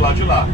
do lado de lá.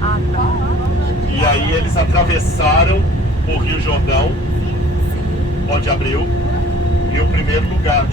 E aí eles atravessaram o Rio Jordão, onde abriu. E o primeiro lugar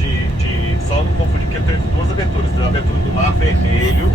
só não confundir, porque teve duas aberturas, né? A abertura do Mar Vermelho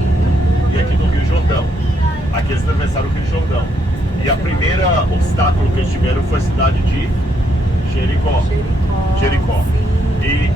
e aqui do Rio Jordão. Aqui eles atravessaram o Rio Jordão. E a primeira obstáculo que eles tiveram foi a cidade de Jericó. E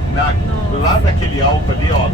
lá naquele alto ali, ó,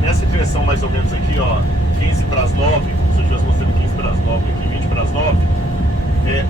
nessa direção mais ou menos aqui, ó, 15 para as 9, se eu estivesse mostrando 15 para as 9 aqui, 20 para as 9,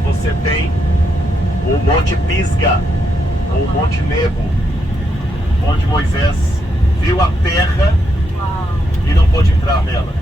você tem o Monte Pisgah, ou Monte Nebo, onde Moisés viu a terra e não pôde entrar nela.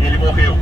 E ele morreu.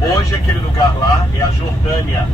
Hoje aquele lugar lá é a Jordânia.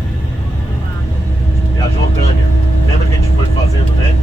É a Jordânia. Lembra que a gente foi fazendo, né?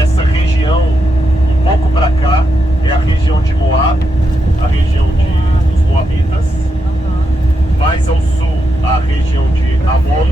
Essa região, um pouco para cá, é a região de Moab, a região dos Moabitas. Mais ao sul, a região de Amon.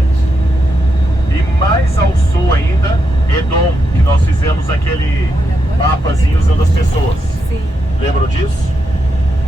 E mais ao sul ainda, Edom, que nós fizemos aquele mapazinho usando as pessoas. Sim. Lembram disso?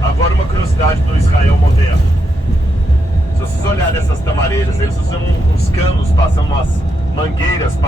Agora uma curiosidade do Israel moderno. Se vocês olharem essas tamareiras, eles usam uns canos, passam umas mangueiras,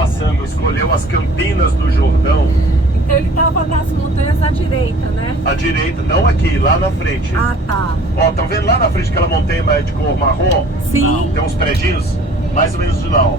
escolheu as campinas do Jordão. Então ele estava nas montanhas à direita, né? À direita, não aqui, lá na frente. Ah, tá. Ó, estão vendo lá na frente aquela montanha de cor marrom? Sim. Tem uns prédios, mais ou menos de lá, ó.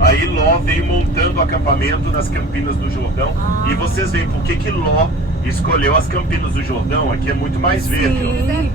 Aí Ló veio montando o acampamento nas campinas do Jordão. E vocês veem por que Ló escolheu as campinas do Jordão. Aqui é muito mais verde. Sim.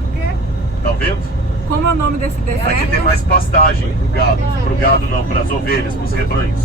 Ó. Tá vendo? Como é o nome desse deserto? Aqui tem mais pastagem pro gado. Pro gado não, para as ovelhas, para os rebanhos.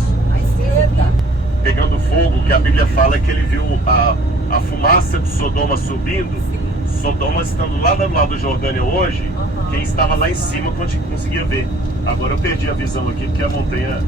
Pegando fogo, que a Bíblia fala que ele viu a fumaça de Sodoma subindo. Sodoma estando lá do lado do Jordânia hoje, quem estava lá em cima conseguia ver. Agora eu perdi a visão aqui porque a montanha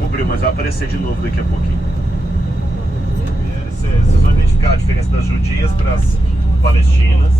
cobriu, mas vai aparecer de novo daqui a pouquinho. Vocês vão identificar a diferença das judias para as palestinas.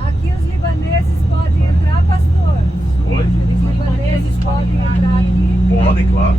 Aqui os libaneses podem entrar, pastor? Oi? Os libaneses podem entrar aqui? Podem, claro.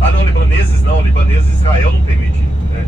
Ah não, libaneses não, libaneses Israel não permite, né?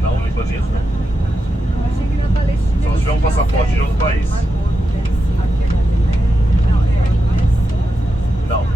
Não, libaneses não. Eu achei que na Palestina... Só se tiver um passaporte de outro país. Não.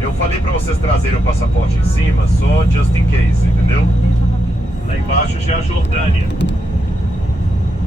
Eu falei pra vocês trazerem o passaporte em cima, só just in case, entendeu? Lá embaixo já é a Jordânia.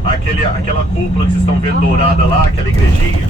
Aquela cúpula que vocês estão vendo dourada lá, aquela igrejinha,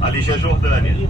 ali já é Jordânia.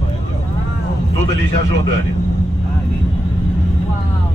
Tudo ali já é Jordânia. Uau!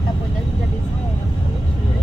Está botando de Israel,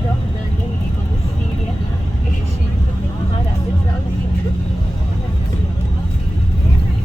Jordânia, Líbano, Síria, Egito, Arábia Saudita.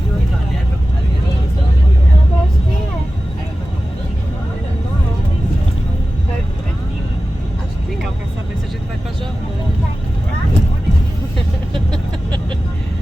Eu acho que é. Mical quer saber se a gente vai pra Jordânia.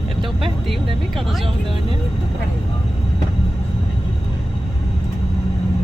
É tão pertinho, né, Mical, da Jordânia?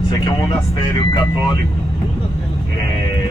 Isso aqui é um monastério católico.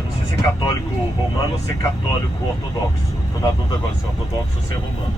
Não sei se é católico romano ou se é católico ortodoxo. Estou na dúvida agora se é ortodoxo ou se é romano.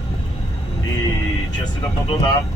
E tinha sido abandonado,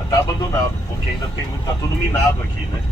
está abandonado, porque ainda tem muito, tá tudo minado aqui, né?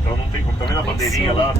Então não tem como. Tá vendo a bandeirinha lá?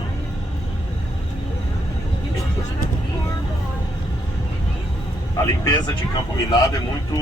A limpeza de campo minado é muito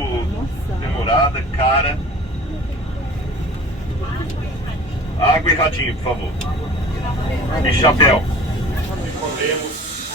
demorada, cara. Água e radinho, por favor. E chapéu. Nicodemos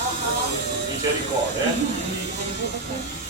em Jericó, né?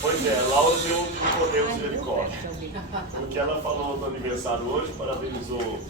Pois é, lá os meus Nicodemos em Jericó. Porque ela falou do aniversário hoje, parabenizou.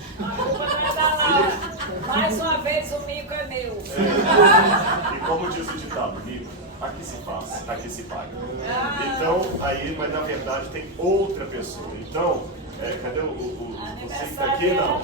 Mais uma vez o mico é meu. E como diz o ditado, mico, aqui se faz, aqui se paga. Então, aí, mas na verdade tem outra pessoa. Então, cadê você que está aqui? Não.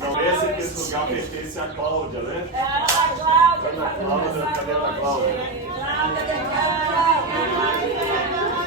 Não, esse lugar pertence à Cláudia, né? A Cláudia. Ana Cláudia, cadê a Ana Cláudia?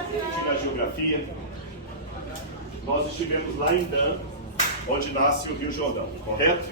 Tira a geografia. Nós estivemos lá em Dan, onde nasce o Rio Jordão, correto?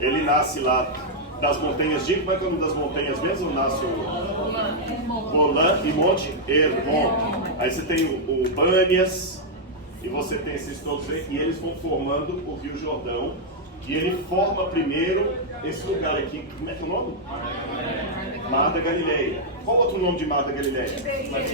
Ele nasce lá das montanhas de... Como é que é o nome das montanhas mesmo? Nasce o Golã e Monte Hermon. Aí você tem o Bânias, e você tem esses todos aí, e eles vão formando o Rio Jordão, e ele forma primeiro esse lugar aqui, como é que é o nome? Mar da Galileia. Qual outro nome de Mar da Galileia?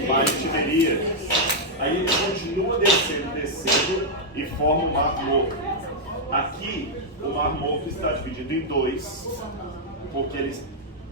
Mar de Tiberíades. Aí ele continua descendo e forma o Mar Morto. Aqui, o Mar Morto está dividido em dois, porque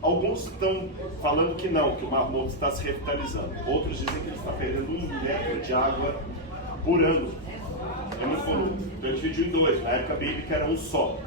alguns estão falando que não, que o Mar Morto está se revitalizando. Outros dizem que ele está perdendo 1 metro de água por ano. É muito volume. Então ele dividiu em dois. Na época bíblica era um só.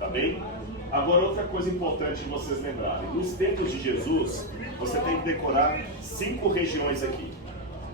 Tá bem? Agora, outra coisa importante de vocês lembrarem. Nos tempos de Jesus, você tem que decorar 5 regiões aqui.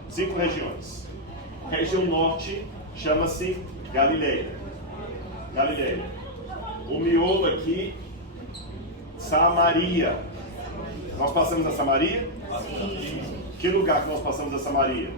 5 regiões. A região norte chama-se Galileia. Galileia. O miolo aqui, Samaria. Nós passamos a Samaria? Sim. Que lugar que nós passamos a Samaria?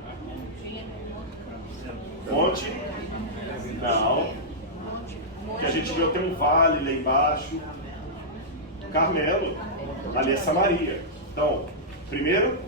Monte? Não. Que a gente viu tem um vale lá embaixo. Carmelo. Ali é Samaria. Então, primeiro,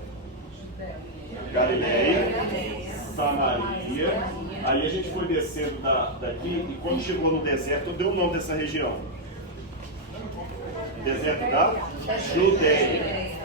Galileia, Samaria. Aí a gente foi descendo daqui e quando chegou no deserto, deu o nome dessa região. Deserto da Judeia.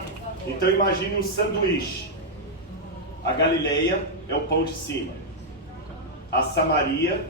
Então imagine um sanduíche. A Galileia é o pão de cima. A Samaria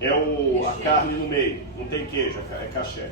é a carne no meio. Não tem queijo, é caché.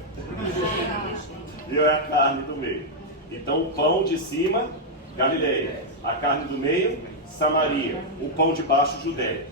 E é a carne do meio. Então o pão de cima, Galileia. A carne do meio, Samaria. O pão de baixo, Judeia.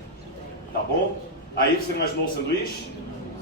Tá bom? Aí você imaginou o sanduíche?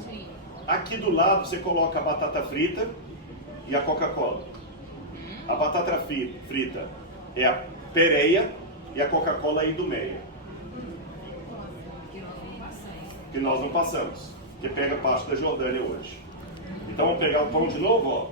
Sim. Aqui do lado você coloca a batata frita e a Coca-Cola. A batata frita é a Pereia e a Coca-Cola aí do meio. Que nós não passamos, que pega parte da Jordânia hoje. Então vamos pegar o pão de novo, ó.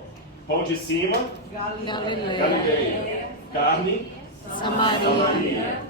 Pão de cima, Galileia. Carne, Samaria.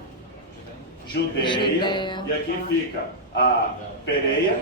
Judeia. E aqui fica a Pereia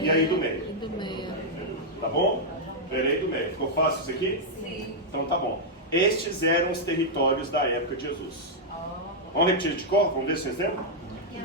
e aí do meio. Tá bom? Pereia e do meio. Ficou fácil isso aqui? Sim. Então tá bom. Estes eram os territórios da época de Jesus. Vamos repetir de cor? Vamos ver se vocês lembram?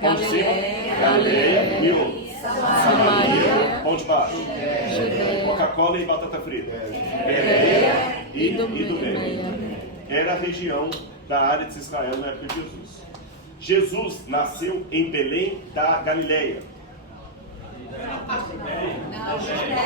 Pão de cima, Galileia, miolo. Samaria, pão de baixo, Coca-Cola e batata frita, Pereia e do meio. Era a região da área de Israel na época de Jesus. Jesus nasceu em Belém da Galileia.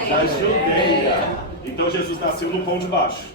Da Judeia. Então Jesus nasceu no pão de baixo.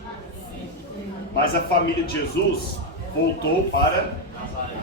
Mas a família de Jesus voltou para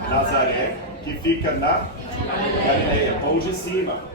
Nazaré, que fica na Galileia, pão de cima.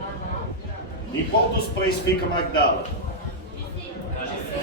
Em qual dos pães fica Magdala?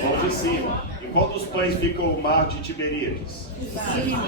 Pão de cima. Em qual dos pães fica o mar de Tiberíades?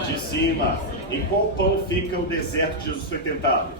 De cima. Em qual pão fica o deserto que Jesus foi tentado?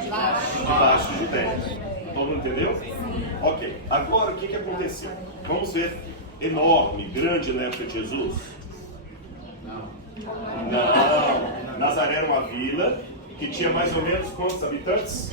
De baixo, Judeia. Todo mundo entendeu? Ok. Agora o que aconteceu? Vamos ver. Enorme, grande na época de Jesus? Não. Nazaré era uma vila que tinha mais ou menos quantos habitantes?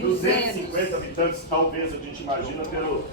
250 habitantes, talvez a gente imagina pelo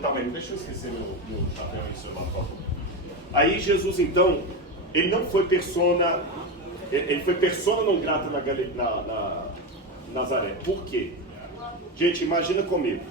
tamanho. Deixa eu esquecer meu papel aí, senhor Marcos. Aí Jesus, então, ele não foi persona, ele foi persona não grata na Nazaré. Por quê? Gente, imagina comigo.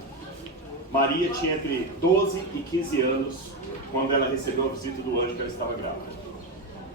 Maria tinha entre 12 e 15 anos quando ela recebeu a visita do anjo que ela estava grávida.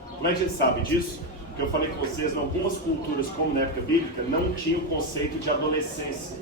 Como é que a gente sabe disso? Porque eu falei com vocês, em algumas culturas, como na época bíblica, não tinha o conceito de adolescência.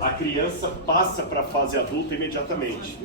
A criança passa para a fase adulta imediatamente.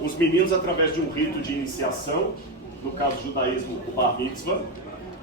Os meninos, através de um rito de iniciação, no caso do judaísmo, o bar mitzvah,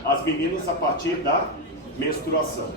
as meninas a partir da menstruação.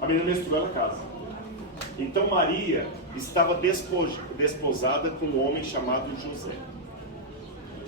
A menina menstrua, ela casa. Então Maria estava desposada com um homem chamado José.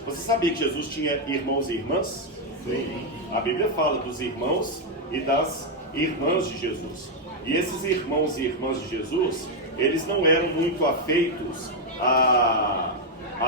Você sabia que Jesus tinha irmãos e irmãs? Sim. A Bíblia fala dos irmãos e das irmãs de Jesus. E esses irmãos e irmãs de Jesus, eles não eram muito afeitos à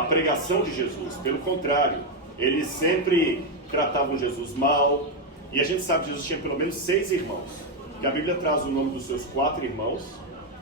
pregação de Jesus. Pelo contrário, eles sempre tratavam Jesus mal. E a gente sabe que Jesus tinha pelo menos 6 irmãos. Que a Bíblia traz o nome dos seus 4 irmãos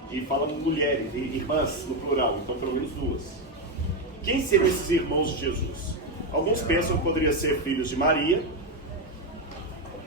e fala mulheres, irmãs no plural, então pelo menos 2. Quem seriam esses irmãos de Jesus? Alguns pensam que poderiam ser filhos de Maria,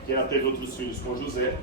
que ela teve outros filhos com José.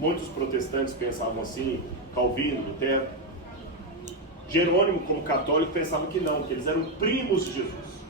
muitos protestantes pensavam assim, Calvino, Lutero. Jerônimo, como católico, pensava que não, que eles eram primos de Jesus.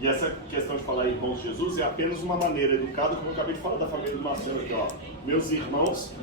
E essa questão de falar irmãos de Jesus é apenas uma maneira educada, como eu acabei de falar da família do Marcelo aqui, ó. Meus irmãos,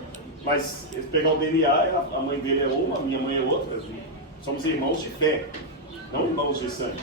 mas se pegar o DNA, a mãe dele é uma, a minha mãe é outra. Somos irmãos de fé, não irmãos de sangue.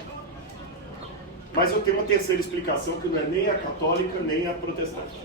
Mas eu tenho uma terceira explicação que não é nem a católica, nem a protestante.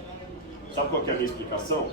Sabe qual que é a minha explicação?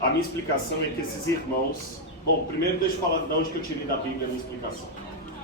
A minha explicação é que esses irmãos... Bom, primeiro deixa eu falar de onde que eu tirei da Bíblia a minha explicação.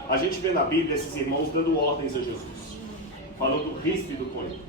A gente vê na Bíblia esses irmãos dando ordens a Jesus, falando ríspido com ele.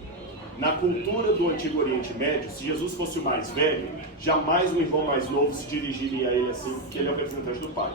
Na cultura do Antigo Oriente Médio, se Jesus fosse o mais velho, jamais um irmão mais novo se dirigiria a ele assim, porque ele é o representante do Pai.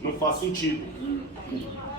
Não faz sentido.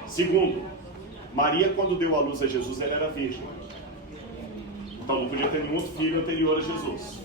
Segundo, Maria, quando deu à luz a Jesus, ela era virgem. Então não podia ter nenhum outro filho anterior a Jesus.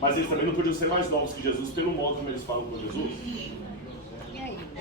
Mas eles também não podiam ser mais novos que Jesus, pelo modo como eles falam com Jesus.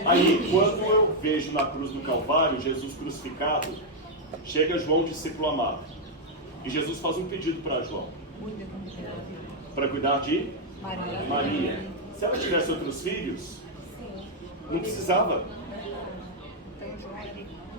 Aí, quando eu vejo na cruz do Calvário, Jesus crucificado, chega João, discípulo amado. E Jesus faz um pedido para João. Para cuidar de Maria. Se ela tivesse outros filhos, não precisava.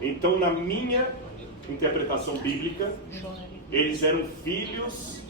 Então, na minha interpretação bíblica, eles eram filhos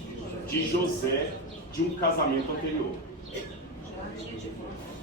de José de um casamento anterior.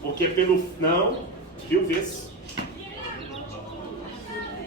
Porque viuvez.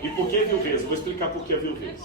E por que viuvez? Vou explicar por que a viuvez.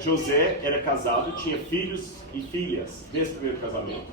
José era casado, tinha filhos e filhas desse primeiro casamento.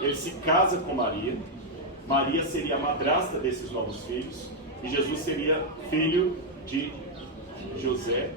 Ele se casa com Maria. Maria seria a madrasta desses novos filhos. E Jesus seria filho de José.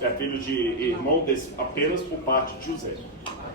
É filho de irmão apenas por parte de José.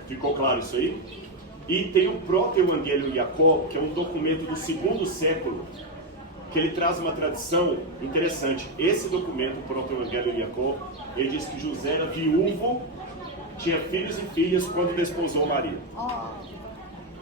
Ficou claro isso aí? E tem o Proto-Evangelho Jacó, que é um documento do 2º século, que ele traz uma tradição interessante. Esse documento, o Proto-Evangelho Jacó, ele diz que José era viúvo, tinha filhos e filhas quando desposou Maria.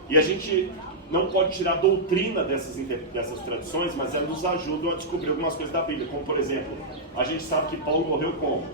E a gente não pode tirar doutrina dessas tradições, mas elas nos ajudam a descobrir algumas coisas da Bíblia. Como, por exemplo, a gente sabe que Paulo morreu como?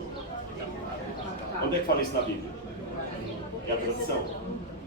Onde é que fala isso na Bíblia? É a tradição.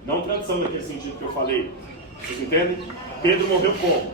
Não tradição naquele sentido que eu falei. Vocês entendem? Pedro morreu como?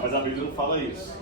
Mas a Bíblia não fala isso.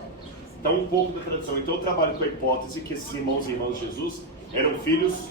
Então, um pouco da tradição. Então, eu trabalho com a hipótese que esses irmãos e irmãs de Jesus eram filhos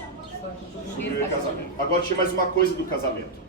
do primeiro casamento. Agora, tinha mais uma coisa do casamento.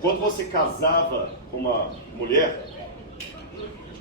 Quando você casava com uma mulher,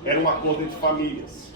era um acordo entre famílias.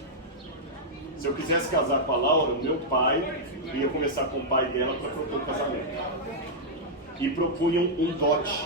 Se eu quisesse casar com a Laura, o meu pai ia conversar com o pai dela para propor o casamento. E propunham um dote.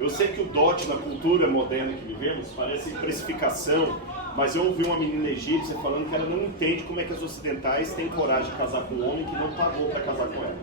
Eu sei que o dote na cultura moderna que vivemos parece precificação, mas eu ouvi uma menina egípcia falando que ela não entende como é que as ocidentais têm coragem de casar com um homem que não pagou para casar com ela.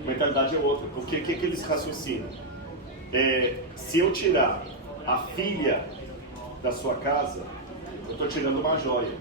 A mentalidade é outra, porque o que eles raciocinam? Se eu tirar a filha da sua casa, eu estou tirando uma joia.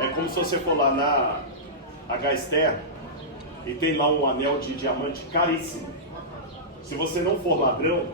É como se você for lá na H-Ster e tem lá um anel de diamante caríssimo. Se você não for ladrão,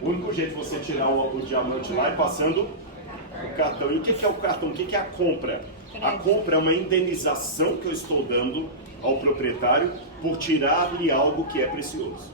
o único jeito de você tirar o diamante lá é passando o cartão. E o que é o cartão? O que é a compra? A compra é uma indenização que eu estou dando ao proprietário por tirar-lhe algo que é precioso.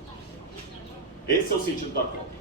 Esse é o sentido da compra.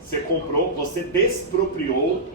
Você comprou, você despropriou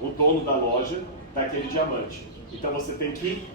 o dono da loja daquele diamante. Então você tem que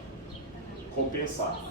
compensar.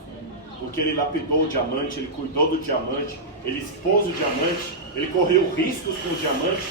Porque ele lapidou o diamante, ele cuidou do diamante, ele expôs o diamante, ele correu riscos com o diamante.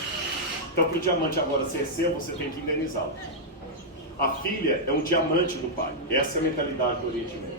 Então, para o diamante agora ser seu, você tem que indenizá-lo. A filha é um diamante do pai. Essa é a mentalidade do Oriente Médio.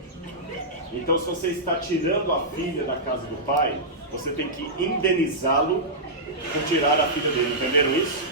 Então, se você está tirando a filha da casa do pai, você tem que indenizá-lo por tirar a filha dele. Entenderam isso?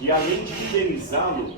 E além de indenizá-lo,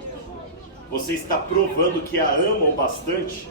você está provando que a ama o bastante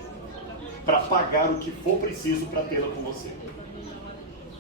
para pagar o que for preciso para tê-la com você.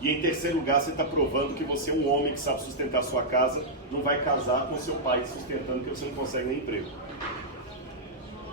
E em terceiro lugar, você está provando que você é um homem que sabe sustentar sua casa, não vai casar com seu pai sustentando porque você não consegue nem emprego.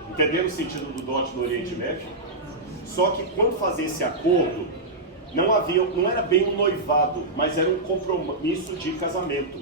Entenderam o sentido do dote no Oriente Médio? Só que quando fazia esse acordo, não era bem um noivado, mas era um compromisso de casamento.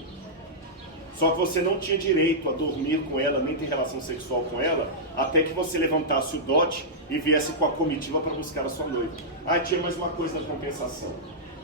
Só que você não tinha direito a dormir com ela, nem ter relação sexual com ela, até que você levantasse o dote e viesse com a comitiva para buscar a sua noiva. Ah, tinha mais uma coisa da compensação.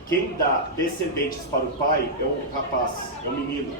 Quem dá descendentes para o pai é o rapaz, é o menino.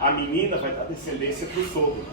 A menina vai dar descendência para o sogro.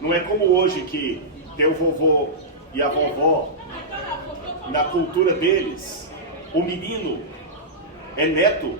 Não é como hoje que tem o vovô e a vovó, na cultura deles, o menino é neto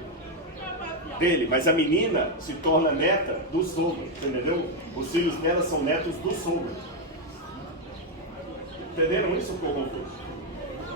dele, mas a menina se torna neta do sogro, entendeu? Os filhos dela são netos do sogro. Entenderam isso, ficou confuso?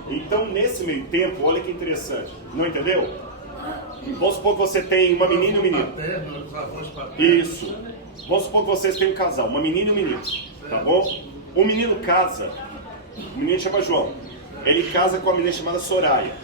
Então, nesse meio tempo, olha que interessante, não entendeu? Vamos supor que você tem uma menina e um menino. Isso. Vamos supor que vocês têm um casal, uma menina e um menino, tá bom? O menino casa, o menino chama João, ele casa com a menina chamada Soraya.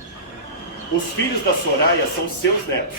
Os filhos da Soraya são seus netos.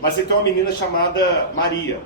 Mas você tem uma menina chamada Maria.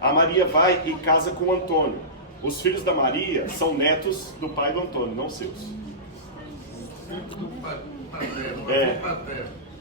A Maria vai e casa com o Antônio. Os filhos da Maria são netos do pai do Antônio, não seus.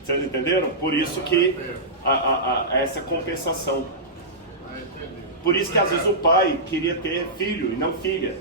Vocês entenderam? Por isso que essa compensação. Por isso que às vezes o pai queria ter filho e não filha.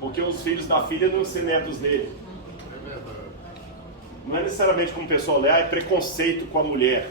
Porque os filhos da filha não são netos dele. Não é necessariamente como o pessoal lê, é preconceito com a mulher.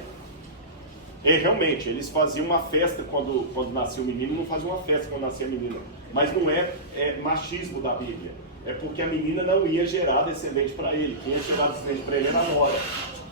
Realmente, eles faziam uma festa quando nascia o menino, não faziam uma festa quando nascia a menina. Mas não é machismo da Bíblia. É porque a menina não ia gerar descendente para ele. Quem ia gerar descendente para ele era a nora.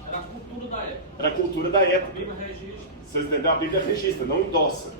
Era a cultura da época. Era a cultura da época. A Bíblia registra. Vocês entenderam? A Bíblia registra, não endossa.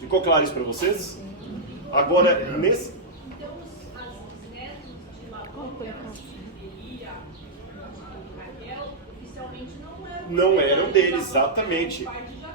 Ficou claro isso para vocês? Agora, nesse... Então, os netos de Labão, Lia, Raquel, oficialmente não eram dele, exatamente.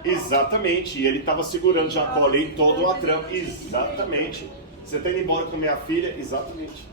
Exatamente. E ele estava segurando Jacó ali em toda uma trama. Exatamente. Você está indo embora com minha filha? Exatamente.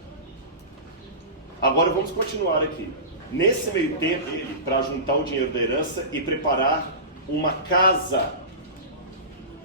Agora vamos continuar aqui. Nesse meio tempo, ele, para juntar o dinheiro da herança e preparar uma casa.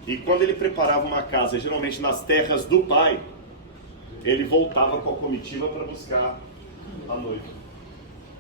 E quando ele preparava uma casa, geralmente nas terras do pai, ele voltava com a comitiva para buscar a noiva.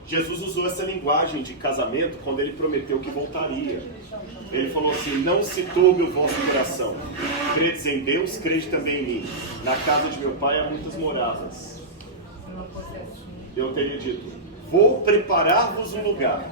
Jesus usou essa linguagem de casamento quando ele prometeu que voltaria. Ele falou assim: não se turbe o vosso coração. Credes em Deus, crede também em mim. Na casa de meu pai há muitas moradas. Eu teria dito: vou preparar-vos um lugar.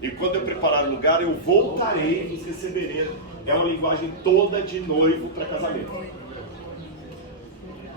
E quando eu preparar o lugar, eu voltarei e vos receberei. É uma linguagem toda de noivo para casamento.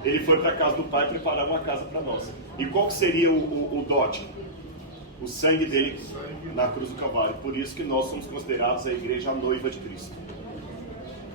Ele foi para a casa do pai preparar uma casa para nós. E qual que seria o dote? O sangue dele na cruz do Calvário. Por isso que nós somos considerados a igreja noiva de Cristo.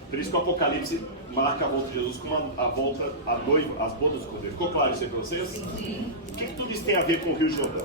Por isso que o Apocalipse marca a volta de Jesus como a noiva, as bodas do Cordeiro. Ficou claro isso aí para vocês? O que tudo isso tem a ver com o Rio Jordão?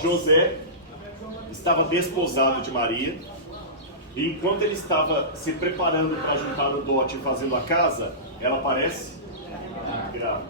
José estava desposado de Maria. E enquanto ele estava se preparando para juntar o dote e fazendo a casa, ela aparece grávida.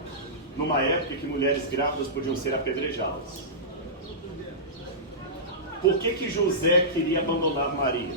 Numa época que mulheres grávidas podiam ser apedrejadas. Por que José queria abandonar Maria?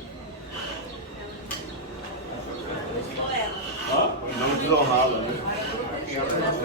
Não desonrá-la, né?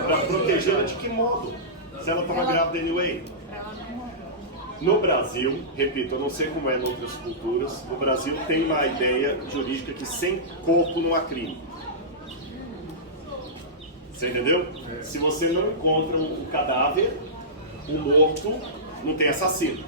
Para protegê-la de que modo? Se ela estava grávida anyway. No Brasil, repito, eu não sei como é em outras culturas, no Brasil tem uma ideia jurídica que sem corpo não há crime. Você entendeu? Se você não encontra o cadáver, o morto, não tem assassino.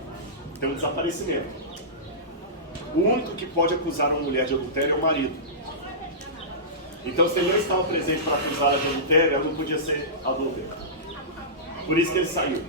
Tem um desaparecimento. O único que pode acusar uma mulher de adultério é o marido. Então, se ele não estava presente para acusá-la de adultério, ela não podia ser adúltera. Por isso que ele saiu.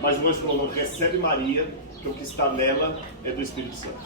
Mas o anjo falou: não, recebe Maria, que o que está nela é do Espírito Santo.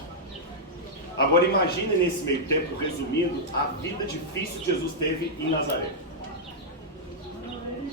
Agora imagine nesse meio tempo, resumindo, a vida difícil que Jesus teve em Nazaré.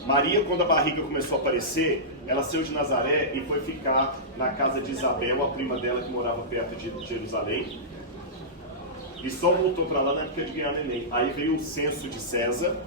Maria, quando a barriga começou a aparecer, ela saiu de Nazaré e foi ficar na casa de Isabel, a prima dela que morava perto de Jerusalém. E só voltou para lá na época de ganhar neném. Aí veio o censo de César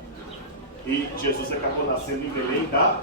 e Jesus acabou nascendo em Belém da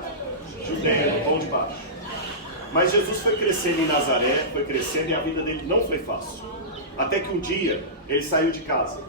Judéia, no pão de baixo. Mas Jesus foi crescendo em Nazaré, foi crescendo, e a vida dele não foi fácil. Até que um dia ele saiu de casa.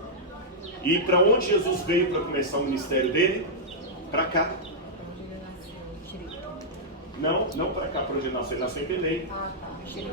E para onde Jesus veio para começar o ministério dele? Para cá. Não para cá, para onde ele nasceu em Belém.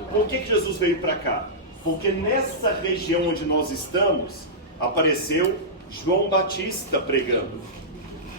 Por que Jesus veio para cá? Porque nessa região onde nós estamos, apareceu João Batista pregando.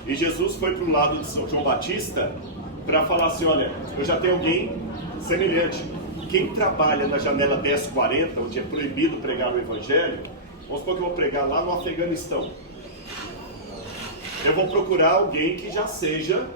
E Jesus foi para o lado de São João Batista para falar assim, olha, eu já tenho alguém semelhante. Quem trabalha na janela 1040, onde é proibido pregar o Evangelho, vamos supor que eu vou pregar lá no Afeganistão. Eu vou procurar alguém que já seja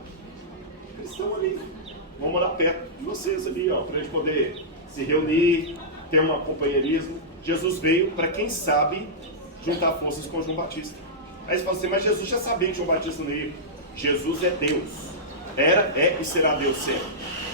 cristão ali. Vamos morar perto de vocês ali, ó, para a gente poder se reunir, ter um companheirismo. Jesus veio para, quem sabe, juntar forças com João Batista. Aí você fala assim, mas Jesus já sabia que João Batista não ia. Jesus é Deus. Era, é e será Deus sempre.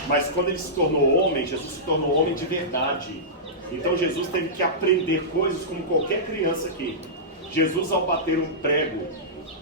Mas quando ele se tornou homem, Jesus se tornou homem de verdade. Então Jesus teve que aprender coisas como qualquer criança aqui. Jesus, ao bater um prego,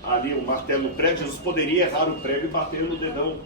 ali um martelo no prego, Jesus poderia errar o prego e bater no dedão.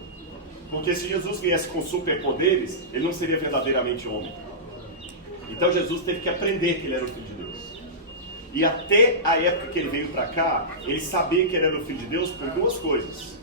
Porque se Jesus viesse com superpoderes, ele não seria verdadeiramente homem. Então Jesus teve que aprender que ele era o Filho de Deus. E até a época que ele veio para cá, ele sabia que ele era o Filho de Deus por duas coisas.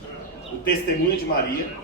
O testemunho de Maria,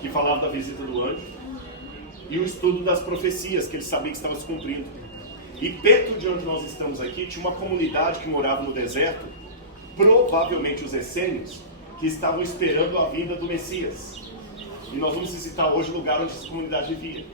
que falava da visita do anjo, e o estudo das profecias, que ele sabia que estava se cumprindo. E perto de onde nós estamos aqui, tinha uma comunidade que morava no deserto, provavelmente os essênios, que estavam esperando a vinda do Messias. E nós vamos visitar hoje o lugar onde essa comunidade vivia.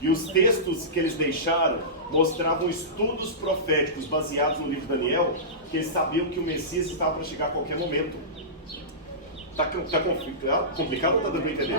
E os textos que eles deixaram mostravam estudos proféticos baseados no livro de Daniel, que eles sabiam que o Messias estava para chegar a qualquer momento. Está complicado ou está dando para entender?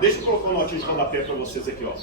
Deixa eu colocar uma notinha de rodapé para vocês aqui, ó.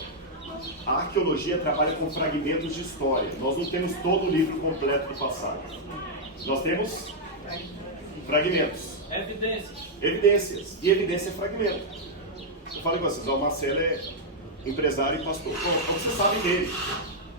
A arqueologia trabalha com fragmentos de história. Nós não temos todo o livro completo do passado. Nós temos fragmentos. Evidências. E evidência é fragmento. Eu falei com vocês, o Marcelo é empresário e pastor. Então, vocês sabem dele.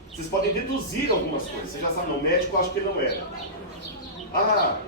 Vocês podem deduzir algumas coisas. Você já sabe, não, o médico eu acho que ele não era.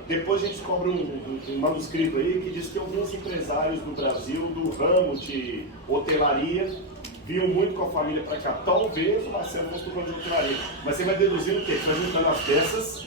Depois a gente descobre um manuscrito aí que diz que alguns empresários do Brasil, do ramo de hotelaria, vinham muito com a família para cá. Talvez o Marcelo fosse do ramo de hotelaria. Mas você vai deduzir o quê? Você vai juntando as peças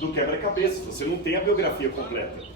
do quebra-cabeça. Você não tem a biografia completa.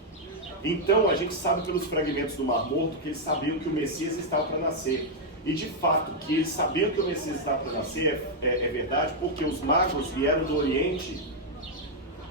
Então a gente sabe pelos fragmentos do Mar Morto que eles sabiam que o Messias estava para nascer. E de fato, que eles sabiam que o Messias estava para nascer é verdade, porque os magos vieram do Oriente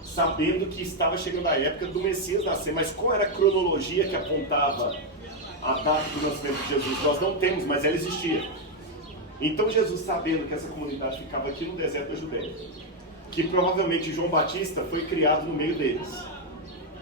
sabendo que estava chegando a época do Messias nascer. Mas qual era a cronologia que apontava a data do nascimento de Jesus? Nós não temos, mas ela existia. Então Jesus, sabendo que essa comunidade ficava aqui no deserto da Judéia, que provavelmente João Batista foi criado no meio deles.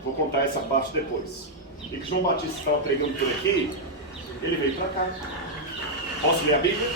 Vou contar essa parte depois. E que João Batista estava pregando por aqui, ele veio para cá. Posso ler a Bíblia?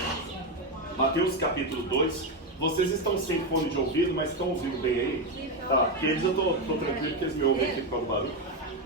Mateus capítulo 2. Vocês estão sem fone de ouvido, mas estão ouvindo bem aí? Tá, que eles eu estou tranquilo que eles me ouvem aqui por causa do barulho.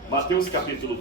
Mateus capítulo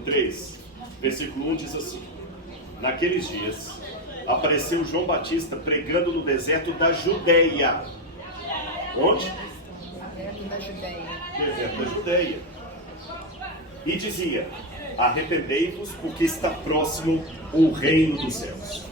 3, versículo 1 diz assim: Naqueles dias, apareceu João Batista pregando no deserto da Judéia. Onde? Deserto da Judéia. E dizia: arrependei-vos, porque está próximo o reino dos céus.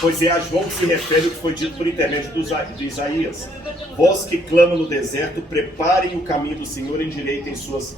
Pois é a João que se refere o que foi dito por intermédio de Isaías: vós que clamam no deserto, preparem o caminho do Senhor, endireitem suas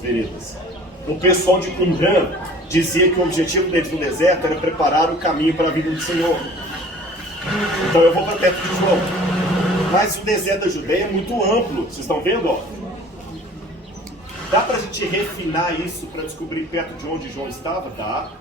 veredas. O pessoal de Qumran dizia que o objetivo deles no deserto era preparar o caminho para a vinda do Senhor. Então eu vou para perto de João. Mas o deserto da Judéia é muito amplo. Vocês estão vendo? Ó? Dá para a gente refinar isso para descobrir perto de onde João estava? Dá.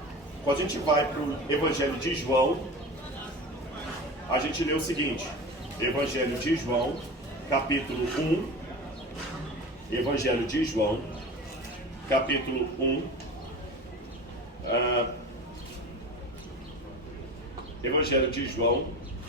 Quando a gente vai para o Evangelho de João, a gente lê o seguinte: Evangelho de João, capítulo 1. Evangelho de João, capítulo 1. Evangelho de João,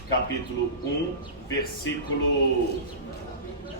capítulo 1, versículo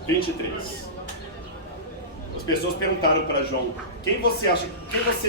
23. As pessoas perguntaram para João: quem você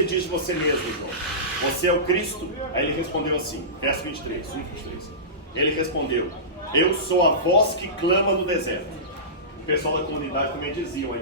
diz de você mesmo, João? Você é o Cristo? Aí ele respondeu assim, verso 23, 23. Ele respondeu: eu sou a voz que clama no deserto. O pessoal da comunidade também diziam,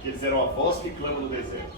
que eles eram a voz que clama no deserto.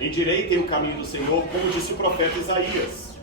Endireitem o caminho do Senhor, como disse o profeta Isaías.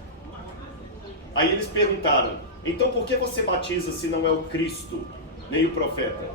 Aí eles perguntaram: então por que você batiza se não é o Cristo, nem o profeta?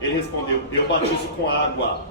Ele respondeu: eu batizo com água,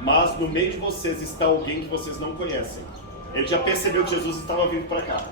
mas no meio de vocês está alguém que vocês não conhecem. Ele já percebeu que Jesus estava vindo para cá.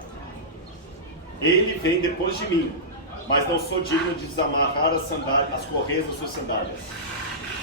Ele vem depois de mim, mas não sou digno de desamarrar as correias das suas sandálias.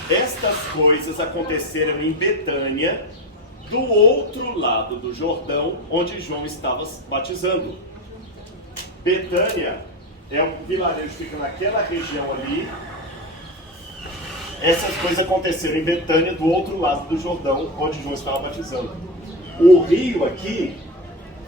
Estas coisas aconteceram em Betânia, do outro lado do Jordão, onde João estava batizando. Betânia é um vilarejo que fica naquela região ali. Essas coisas aconteceram em Betânia, do outro lado do Jordão, onde João estava batizando. O rio aqui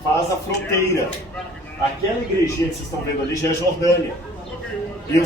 faz a fronteira. Aquela igrejinha que vocês estão vendo ali já é Jordânia. E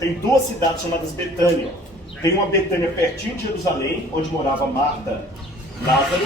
tem duas cidades chamadas Betânia. Tem uma Betânia pertinho de Jerusalém, onde morava Marta, Lázaro,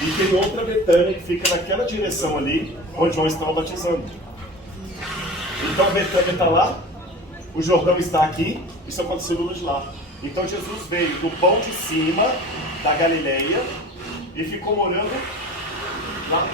e tem outra Betânia que fica naquela direção ali, onde João estava batizando. Então Betânia está lá, o Jordão está aqui, isso aconteceu do lado de lá. Então Jesus veio do pão de cima da Galileia e ficou morando lá.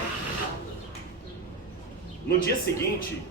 No dia seguinte,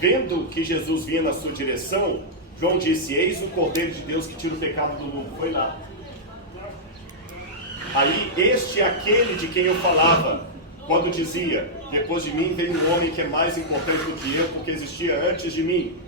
vendo que Jesus vinha na sua direção, João disse: eis o Cordeiro de Deus que tira o pecado do mundo. Foi lá. Aí, este é aquele de quem eu falava, quando dizia: depois de mim vem um homem que é mais importante do que eu, porque existia antes de mim.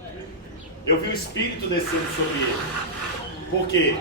Eu vi o Espírito descendo sobre ele. Porque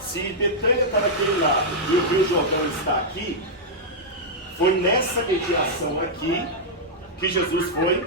se Betânia está naquele lado e o Rio Jordão está aqui, foi nessa mediação aqui que Jesus foi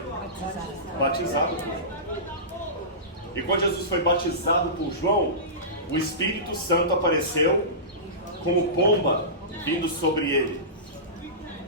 batizado. E quando Jesus foi batizado por João, o Espírito Santo apareceu como pomba vindo sobre ele.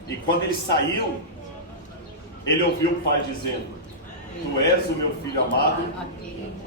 E quando ele saiu, ele ouviu o Pai dizendo: tu és o meu filho amado,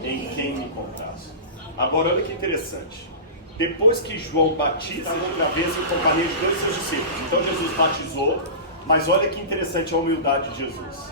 em quem me compraste. Agora olha que interessante. Depois que João batiza outra vez em companhia de dois seus discípulos. Então Jesus batizou, mas olha que interessante a humildade de Jesus.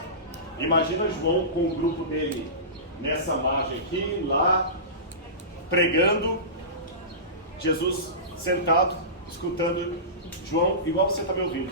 Imagina João com o grupo dele nessa margem aqui, lá, pregando, Jesus sentado, escutando João, igual você está me ouvindo.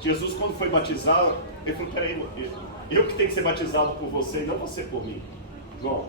Jesus, quando foi batizado, ele falou: peraí, eu que tenho que ser batizado por você e não você por mim. João,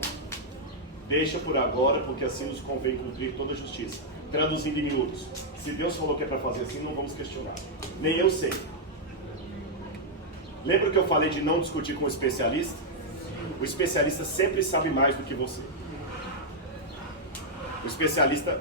deixa por agora, porque assim nos convém cumprir toda a justiça. Traduzindo em miúdos, se Deus falou que é para fazer assim, não vamos questionar. Nem eu sei. Lembra que eu falei de não discutir com o especialista? O especialista sempre sabe mais do que você. O especialista,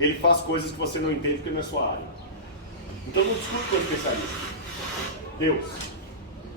ele faz coisas que você não entende porque não é sua área. Então não discute com o especialista. Deus.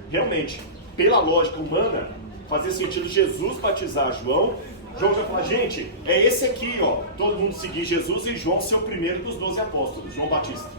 Realmente, pela lógica humana, fazia sentido Jesus batizar João. João já fala: gente, é esse aqui, ó. Todo mundo seguir Jesus e João ser o primeiro dos 12 apóstolos, João Batista.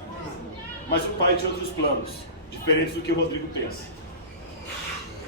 Mas o pai tinha outros planos, diferentes do que o Rodrigo pensa.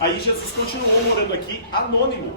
Aí Jesus continuou morando aqui anônimo,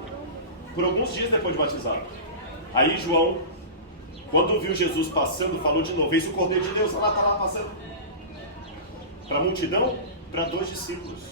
por alguns dias depois de batizado. Aí João, quando viu Jesus passando, falou de novo: eis o Cordeiro de Deus, está lá passando. Para a multidão, para 2 discípulos.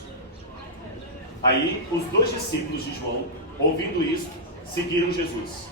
Aí os 2 discípulos de João, ouvindo isso, seguiram Jesus.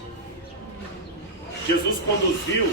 Jesus, quando os viu,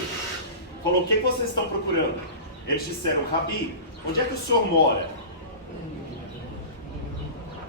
falou: o que vocês estão procurando? Eles disseram: Rabi, onde é que o senhor mora?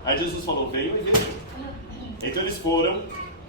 Aí Jesus falou: venham e vejam. Então eles foram,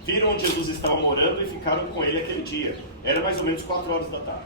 viram onde Jesus estava morando e ficaram com ele aquele dia. Era mais ou menos 4 horas da tarde.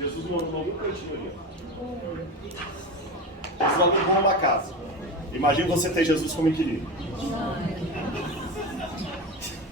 Jesus não viu cantinho ali. Jesus alugou uma casa. Imagina você ter Jesus como inquilino.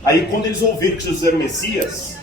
Aí quando eles ouviram que Jesus era o Messias,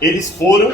eles foram,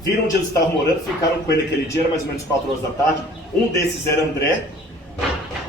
viram onde Jesus estava morando, ficaram com ele aquele dia, era mais ou menos 4 horas da tarde. Um desses era André,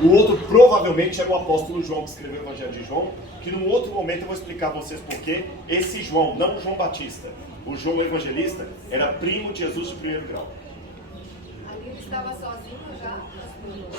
o outro provavelmente era o apóstolo João, que escreveu o Evangelho de João, que num outro momento eu vou explicar a vocês porquê. Esse João, não o João Batista, o João Evangelista, era primo de Jesus de primeiro grau. Ali ele estava sozinho já?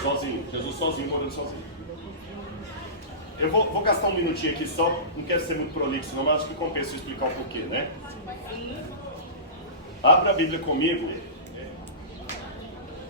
Sozinho, Jesus sozinho, morando sozinho. Eu vou gastar um minutinho aqui só, não quero ser muito prolixo não, mas acho que compensa eu explicar o porquê, né? Abra a Bíblia comigo.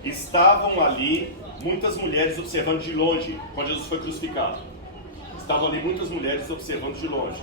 Estavam ali muitas mulheres observando de longe, quando Jesus foi crucificado. Estavam ali muitas mulheres observando de longe.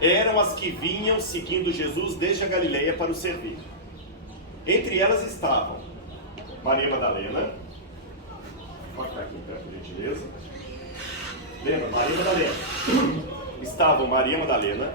Eram as que vinham seguindo Jesus desde a Galileia para o servir. Entre elas estavam Maria Madalena. Pode ficar aqui, por gentileza. Lembra? Maria Madalena. Estavam Maria Madalena,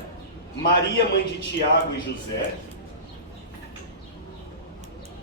Maria, mãe de Tiago e José.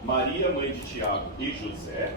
Maria, mãe de Tiago e José.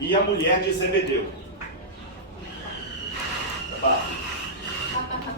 e a mulher de Zebedeu. Tá.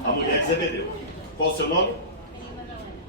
A mulher de Zebedeu. Qual o seu nome?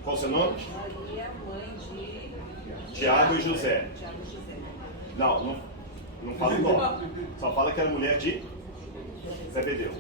Qual o seu nome? Maria, mãe de Tiago e José. Tiago e José. Não fala o nome. Só fala que era mulher de Zebedeu.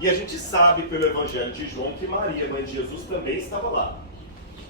E a gente sabe pelo Evangelho de João que Maria, mãe de Jesus, também estava lá.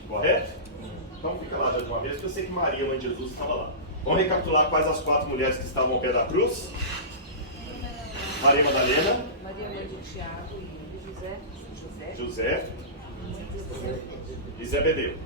Correto? Então fica lá de uma vez, porque eu sei que Maria, mãe de Jesus, estava lá. Vamos recapitular quais as 4 mulheres que estavam ao pé da cruz. Maria Madalena. Maria, mãe de Tiago e José. E Zebedeu.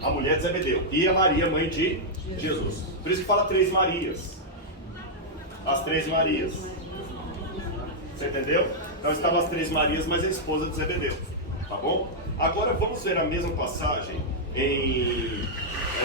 A mulher de Zebedeu. E a Maria, mãe de Jesus. Por isso que fala 3 Marias. As 3 Marias. Você entendeu? Então estavam as 3 Marias, mas a esposa de Zebedeu. Tá bom? Agora vamos ver a mesma passagem em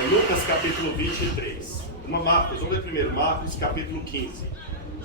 Lucas capítulo 23. Marcos, vamos ver primeiro. Marcos capítulo 15.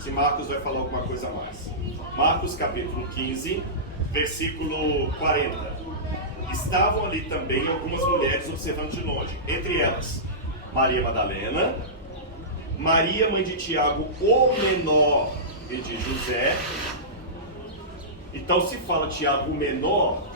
Se Marcos vai falar alguma coisa a mais. Marcos capítulo 15, versículo 40. Estavam ali também algumas mulheres observando de longe. Entre elas, Maria Madalena, Maria, mãe de Tiago, o menor, e de José. Então, se fala Tiago, o menor,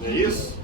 não é isso?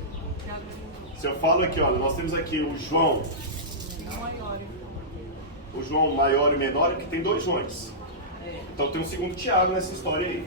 Se eu falo aqui, olha, nós temos aqui o João. O João maior e menor, que tem 2 Joões. Então tem um segundo Tiago nessa história aí.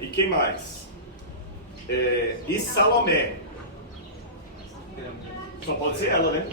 E quem mais? E Salomé. Só pode ser ela, né?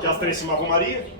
Que as 3 chamavam Maria.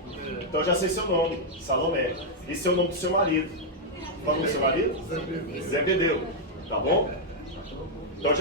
Então eu já sei seu nome, Salomé. E seu nome do seu marido. Qual é o seu marido? Zebedeu. Tá bom? Então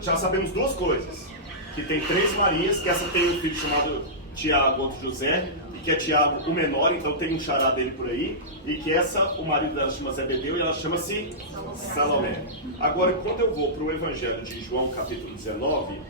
já sabemos 2 coisas. Que tem 3 Marias, que essa tem um filho chamado Tiago, outro José, e que é Tiago o menor, então tem um xará dele por aí, e que o marido dela chama Zebedeu e ela chama-se Salomé. Agora, quando eu vou para o Evangelho de João, capítulo 19,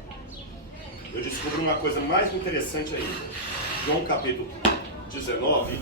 eu descubro uma coisa mais interessante ainda. João, capítulo 19,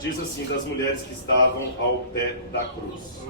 diz assim, das mulheres que estavam ao pé da cruz.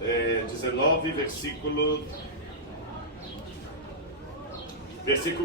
19, versículo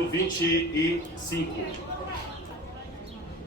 25.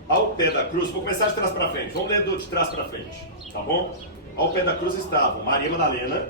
Ao pé da cruz, vou começar de trás para frente, vamos ler de trás para frente, tá bom? Ao pé da cruz estavam Maria Madalena,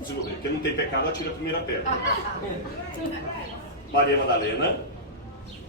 desculpa, porque não tem pecado, atira a primeira pedra. Maria Madalena,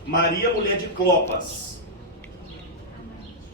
Maria, mulher de Clopas.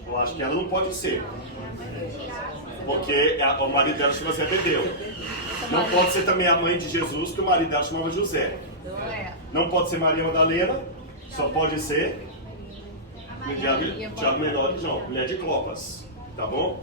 Eu acho que ela não pode ser, porque o marido dela chama Zebedeu. Não pode ser também a mãe de Jesus, que o marido dela chamava José. Não pode ser Maria Madalena, só pode ser Tiago menor de João, mulher de Clopas. Tá bom?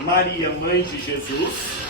Maria, mãe de Jesus.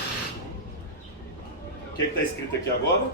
O que está escrito aqui agora?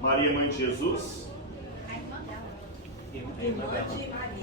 Maria, mãe de Jesus.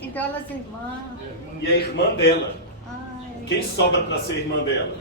Então elas são irmãs. E a irmã dela. Quem sobra para ser irmã dela?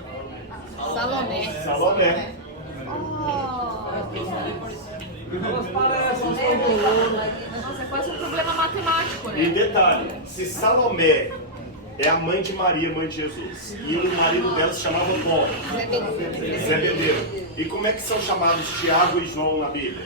Salomé. Nossa, é quase um problema matemático, né? E detalhe, se Salomé é a mãe de Maria, mãe de Jesus, e o marido dela se chamava como? Zebedeu. E como é que são chamados Tiago e João na Bíblia?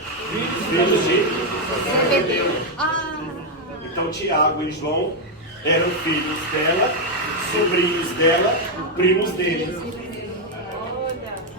Filhos de Zebedeu. Então Tiago e João eram filhos dela, sobrinhos dela, primos dele.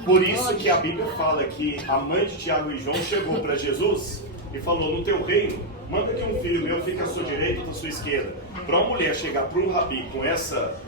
Por isso que a Bíblia fala que a mãe de Tiago e João chegou para Jesus e falou: no teu reino, manda que um filho meu fique à sua direita ou à sua esquerda. Para uma mulher chegar para um rabi com essa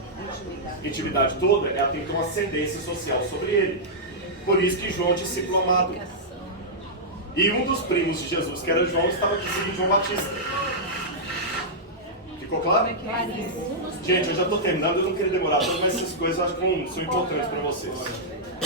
intimidade toda, ela tem que ter uma ascendência social sobre ele. Por isso que João é discípulo amado. E um dos primos de Jesus, que era João, estava aqui seguindo João Batista. Ficou claro? Gente, eu já estou terminando, eu não queria demorar tanto, mas essas coisas eu acho que são importantes para vocês.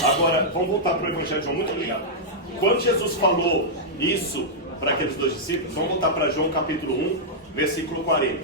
Agora, vamos voltar para o Evangelho de João. Muito obrigado. Quando Jesus falou isso para aqueles 2 discípulos, vamos voltar para João capítulo 1, versículo 40.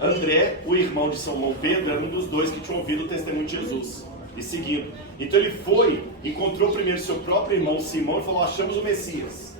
André, o irmão de Simão Pedro, era um dos 2 que tinham ouvido o testemunho de Jesus e seguindo. Então ele foi, encontrou primeiro seu próprio irmão Simão e falou: achamos o Messias.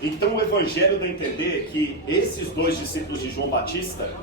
Então o Evangelho dá a entender que esses 2 discípulos de João Batista,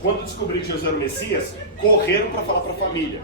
quando descobriram que Jesus era o Messias, correram para falar para a família.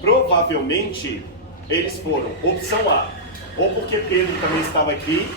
Provavelmente eles foram, opção A, ou porque Pedro também estava aqui,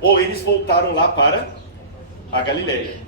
ou eles voltaram lá para a Galileia.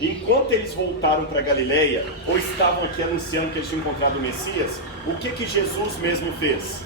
Enquanto eles voltaram para a Galileia, ou estavam aqui anunciando que eles tinham encontrado o Messias, o que Jesus mesmo fez?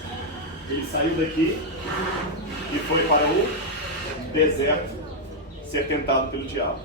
Ele saiu daqui e foi para o deserto ser tentado pelo diabo.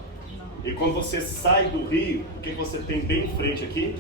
E quando você sai do rio, o que você tem bem em frente aqui?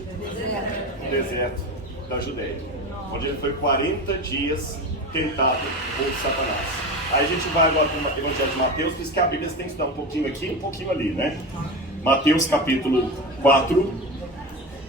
O deserto da Judéia, onde ele foi 40 dias tentado por Satanás. Aí a gente vai agora para o Evangelho de Mateus, diz que a Bíblia tem que estudar um pouquinho aqui e um pouquinho ali, né? Mateus capítulo 4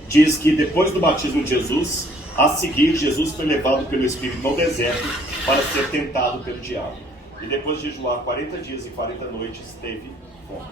diz que depois do batismo de Jesus, a seguir Jesus foi levado pelo Espírito ao deserto para ser tentado pelo diabo. E depois de jejuar 40 dias e 40 noites, teve fome.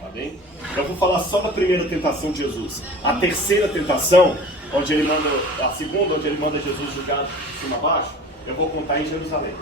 Tá bem? Eu vou falar só da primeira tentação de Jesus. A terceira tentação, onde ele manda, a segunda, onde ele manda Jesus julgar de cima a baixo, eu vou contar em Jerusalém.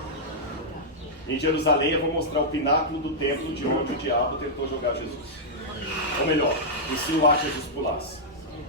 Em Jerusalém eu vou mostrar o pináculo do templo de onde o diabo tentou jogar Jesus. Ou melhor, insinuar que Jesus pulasse.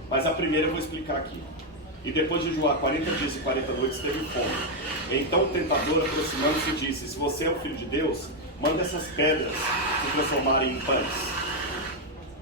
Mas a primeira eu vou explicar aqui. E depois de jejuar 40 dias e 40 noites, teve fome. Então o tentador, aproximando-se, disse: se você é o Filho de Deus, manda essas pedras se transformarem em pães.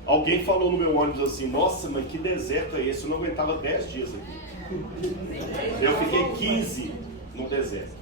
Alguém falou no meu ônibus assim: nossa, mas que deserto é esse? Eu não aguentava 10 dias aqui. Eu fiquei 15 no deserto.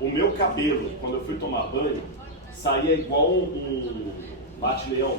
O meu cabelo, quando eu fui tomar banho, saía igual um mate-leão.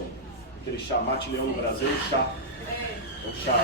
Aquele chá, mate-leão no Brasil é um chá. É um chá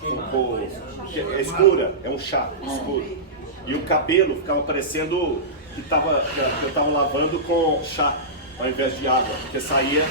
com cor é escura, é um chá escuro. E o cabelo ficava parecendo que eu estava lavando com chá ao invés de água, porque saía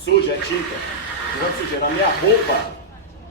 suja, é tinta. Não é sujeira. A minha roupa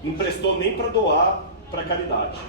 não prestou nem para doar para caridade.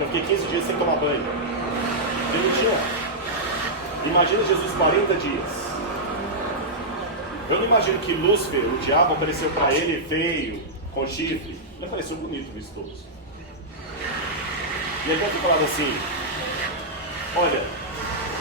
Eu fiquei 15 dias sem tomar banho. Imagina Jesus 40 dias. Eu não imagino que Lúcifer, o diabo, apareceu para ele feio, com chifre. Ele apareceu bonito, vistoso. E aí quando ele falava assim: olha,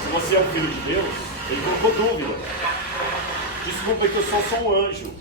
se você é o Filho de Deus, ele colocou dúvida. Desculpa que eu sou só um anjo.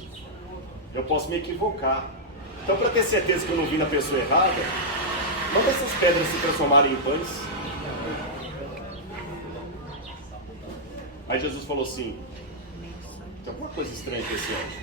Eu posso me equivocar. Então, para ter certeza que eu não vi na pessoa errada, manda essas pedras se transformarem em pães. Aí Jesus falou assim: tem alguma coisa estranha com esse anjo.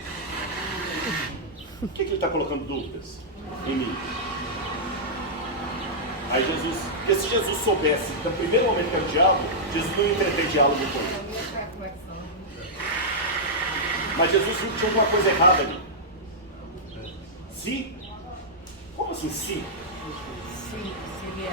Por que ele está colocando dúvidas em mim? Aí Jesus, porque se Jesus soubesse, no primeiro momento que era o diabo, Jesus não ia entreter diálogo com ele. Mas Jesus viu que tinha alguma coisa errada ali. Se? Como assim se? Sim, seria.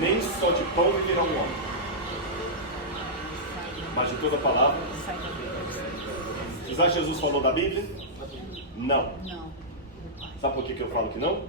Nem só de pão viverá um homem, mas de toda palavra. Vocês acham que Jesus falou da Bíblia? Não. Não. Sabe por que eu falo que não?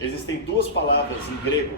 Existem duas palavras em grego,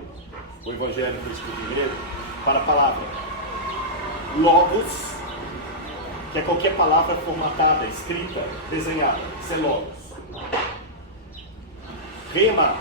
o Evangelho foi escrito em grego, para a palavra. Logos, que é qualquer palavra formatada, escrita, desenhada. Isso é logos. Rema,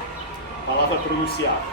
palavra pronunciada.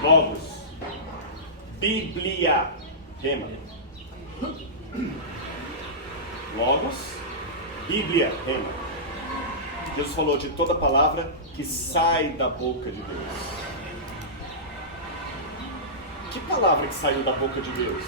Logos. Bíblia, rema. Logos, Bíblia, rema. Jesus falou de toda palavra que sai da boca de Deus. Que palavra que saiu da boca de Deus?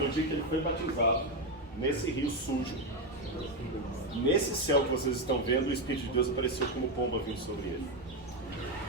No dia que ele foi batizado, nesse rio sujo, nesse céu que vocês estão vendo, o Espírito de Deus apareceu como pomba vindo sobre ele.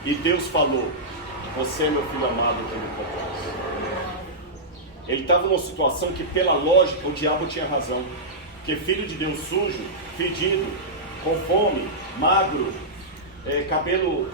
E Deus falou: você é meu filho amado, que eu me comprazo. Ele estava numa situação que, pela lógica, o diabo tinha razão. Porque filho de Deus sujo, fedido, com fome, magro, cabelo...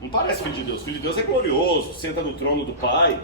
Não parece filho de Deus. Filho de Deus é glorioso, senta no trono do Pai.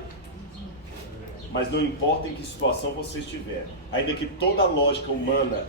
Mas não importa em que situação você estiver, ainda que toda a lógica humana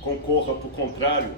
concorra para o contrário,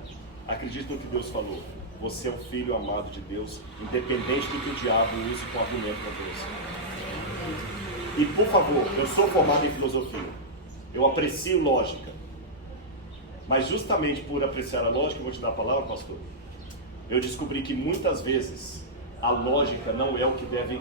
acredite no que Deus falou. Você é o filho amado de Deus, independente do que o diabo use como argumento contra você. E por favor, eu sou formado em filosofia, eu aprecio lógica, mas justamente por apreciar a lógica, eu vou te dar a palavra, pastor, eu descobri que muitas vezes a lógica não é o que deve,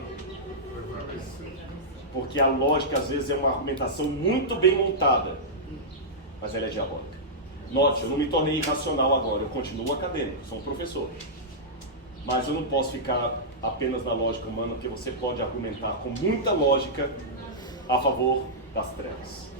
porque a lógica às vezes é uma argumentação muito bem montada, mas ela é diabólica. Note, eu não me tornei irracional agora, eu continuo acadêmico, sou um professor. Mas eu não posso ficar apenas na lógica humana, porque você pode argumentar com muita lógica a favor das trevas.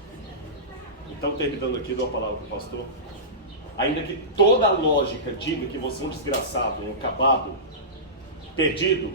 Então, terminando aqui, dou a palavra para o pastor. Ainda que toda a lógica diga que você é um desgraçado, um acabado, perdido,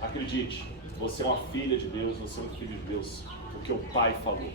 acredite, você é uma filha de Deus, você é um filho de Deus, porque o Pai falou.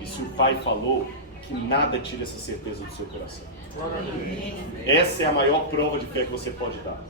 E se o Pai falou, que nada tire essa certeza do seu coração. Essa é a maior prova de fé que você pode dar.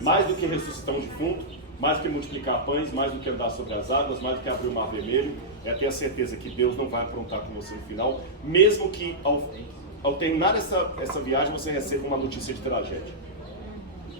Mais do que ressuscitar um defunto, mais do que multiplicar pães, mais do que andar sobre as águas, mais do que abrir o mar vermelho, é ter a certeza que Deus não vai aprontar com você no final, mesmo que ao terminar essa viagem você receba uma notícia de tragédia.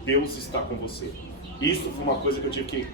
Deus está com você. Isso foi uma coisa que eu tive que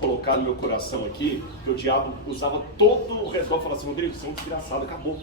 colocar no meu coração aqui, que o diabo usava todo o redor e falava assim: Rodrigo, você é um desgraçado, acabou.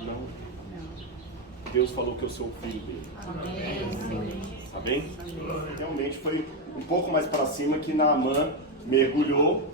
Não. Deus falou que eu sou o filho dele. Tá bem? Realmente foi um pouco mais para cima que Naamã mergulhou,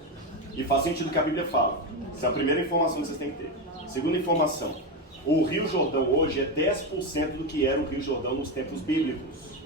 e faz sentido o que a Bíblia fala. Essa é a primeira informação que vocês têm que ter. Segunda informação: o Rio Jordão hoje é 10% do que era o Rio Jordão nos tempos bíblicos.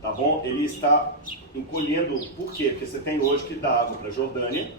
Tá bom? Ele está encolhendo. Por quê? Porque você tem hoje que dá água para a Jordânia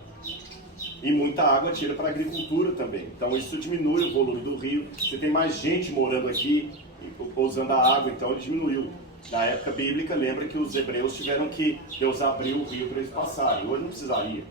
e muita água tira para a agricultura também. Então isso diminui o volume do rio. Você tem mais gente morando aqui usando a água, então ele diminuiu. Na época bíblica, lembra que os hebreus tiveram que Deus abriu o rio para eles passarem. Hoje não precisaria.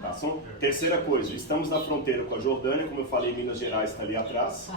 Tá? Terceira coisa, estamos na fronteira com a Jordânia, como eu falei, Minas Gerais está ali atrás.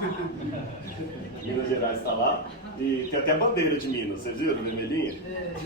Minas Gerais está lá. E tem até a bandeira de Minas, vocês viram, vermelhinha?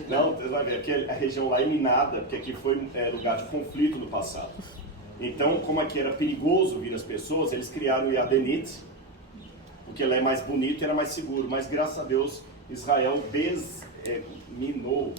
Não, você vai ver, aqui a região lá é minada, porque aqui foi lugar de conflito no passado. Então, como aqui era perigoso vir as pessoas, eles criaram o Yadenit, porque lá é mais bonito e era mais seguro. Mas graças a Deus, Israel minou,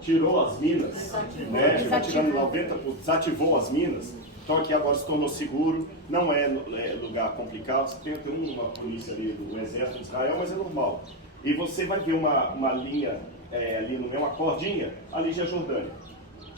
tirou as minas, né? Desativou as minas. Então aqui agora se tornou seguro, não é lugar complicado. Tem uma polícia ali do exército de Israel, mas é normal. E você vai ver uma linha ali no meio, uma cordinha, ali já é Jordânia,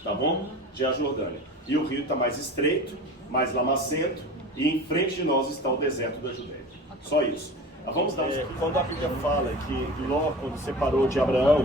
tá bom? Já é Jordânia. E o rio está mais estreito, mais lamacento, e em frente de nós está o deserto da Judéia. Só isso. Vamos dar quando a Bíblia fala que Ló, quando separou de Abraão,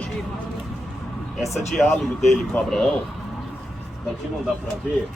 esse diálogo dele com Abraão, daqui não dá para ver,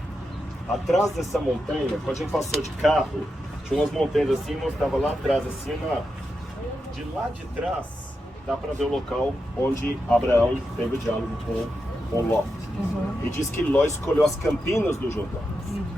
atrás dessa montanha, quando a gente passou de carro, tinha umas montanhas assim, mostrava lá atrás, assim, de lá de trás, dá para ver o local onde Abraão teve o diálogo com Ló. E diz que Ló escolheu as campinas do Jordão.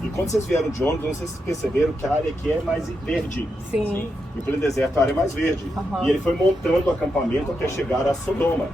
E quando vocês vieram de ônibus, vocês perceberam que a área aqui é mais verde. Sim. E pelo deserto a área é mais verde. E ele foi montando o acampamento até chegar a Sodoma.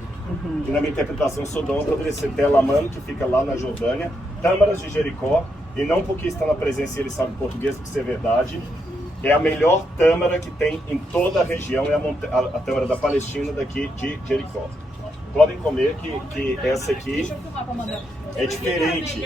E na minha interpretação, Sodoma poderia ser Telamã, que fica lá na Jordânia, Tâmaras de Jericó, e não porque está na presença e ele sabe português, porque isso é verdade. É a melhor tâmara que tem em toda a região, é a tâmara da Palestina, daqui de Jericó. Podem comer que essa aqui é diferente.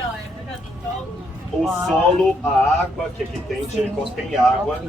O solo, a água que aqui tem, Jericó tem água,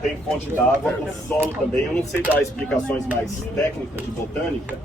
tem fonte d'água, o solo também. Eu não sei dar explicações mais técnicas de botânica,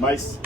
mas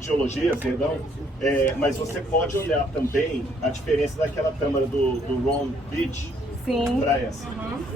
geologia, perdão. Mas você pode olhar também a diferença daquela tâmara do Ron Beach para essa.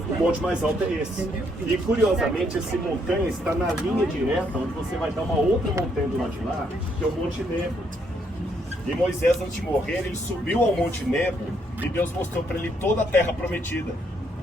O monte mais alto é esse. E curiosamente, esse montanha está na linha direta, onde você vai dar uma outra montanha do lado de lá, que é o Monte Nebo. E Moisés, antes de morrer, ele subiu ao Monte Nebo e Deus mostrou para ele toda a terra prometida.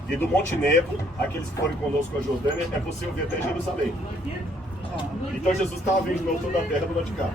E do Monte Nebo, aqueles que foram conosco a Jordânia, é possível ver até Jerusalém. Então Jesus estava vindo no toda a terra do lado de cá.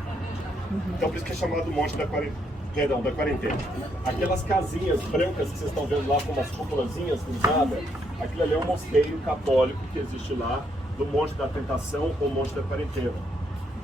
Então por isso que é chamado Monte da Quarentena. Aquelas casinhas brancas que vocês estão vendo lá com umas cúpulazinhas cruzadas, aquilo ali é um mosteiro católico que existe lá, do Monte da Tentação ou Monte da Quarentena.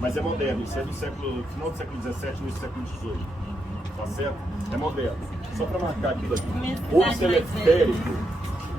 Mas é moderno, isso é do final do século XVII, início do século XVIII. Tá certo? É moderno. Só para marcar aqui daqui.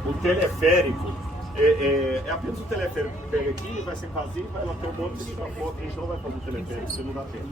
O teleférico é apenas o teleférico que pega aqui, vai ser vazio, vai lá ter um monte de foto, a gente não vai fazer o teleférico, se não dá tempo.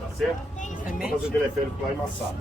Tá certo? Vamos fazer o teleférico lá em Massá.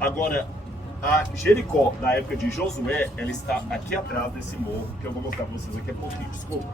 Agora, a Jericó, na época de Josué, ela está aqui atrás desse morro, que eu vou mostrar para vocês aqui a pouquinho, desculpa.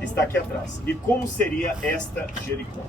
Está aqui atrás. E como seria esta Jericó?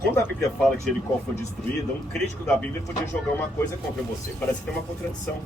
Quando a Bíblia fala que Jericó foi destruída, um crítico da Bíblia podia jogar uma coisa contra você. Parece que tem uma contradição.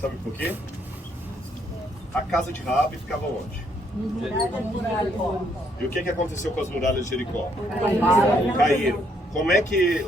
Sabe por quê? A casa de Raabe ficava onde? E o que aconteceu com as muralhas de Jericó? Caíram. Como é que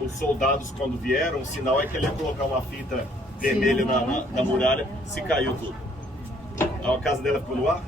os soldados, quando vieram, o sinal é que ele ia colocar uma fita vermelha na muralha, se caiu tudo. A casa dela ficou no ar?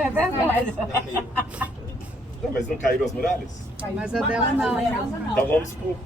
É verdade. Não, mas não caíram as muralhas? Mas a dela não. Então vamos por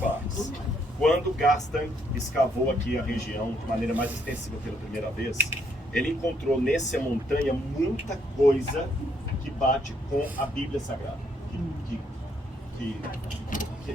partes. Quando Gaston escavou aqui a região de maneira mais extensiva pela primeira vez, ele encontrou nessa montanha muita coisa que bate com a Bíblia Sagrada, que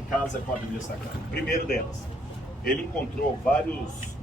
casa com a Bíblia Sagrada. Primeiro delas, ele encontrou vários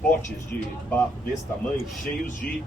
potes de barro desse tamanho, cheios de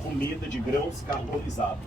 comida de grãos carbonizados.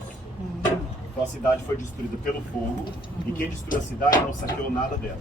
Então a cidade foi destruída pelo fogo, e quem destruiu a cidade não saqueou nada dela.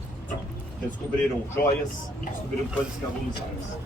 Eles descobriram joias, descobriram coisas carbonizadas.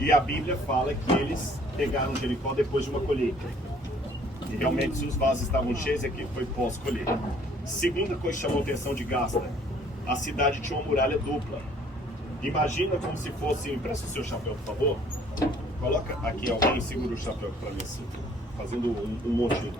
E a Bíblia fala que eles pegaram Jericó depois de uma colheita. E realmente, se os vasos estavam cheios, é que foi pós-colheita. Segunda coisa que chamou a atenção de Gaston, a cidade tinha uma muralha dupla. Imagina como se fosse... Empresta o seu chapéu, por favor. Coloca aqui, alguém segura o chapéu para mim, assim, fazendo um montinho.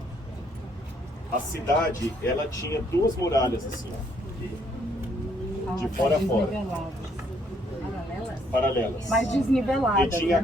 A cidade, ela tinha duas muralhas assim, ó, de fora a fora. Paralelas. Mas desnivelada. E tinha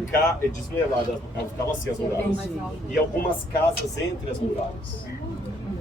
desnivelada, elas ficavam assim as muralhas. E algumas casas entre as muralhas.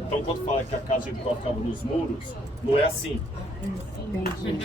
Então quando fala que a casa de Jericó ficava nos muros, não é assim.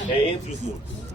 É entre os muros.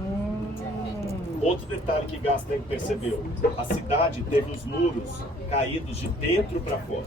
Outro detalhe que Gaston percebeu, a cidade teve os muros caídos de dentro para fora.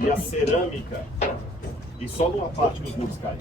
E a cerâmica, e só numa parte que os muros caem.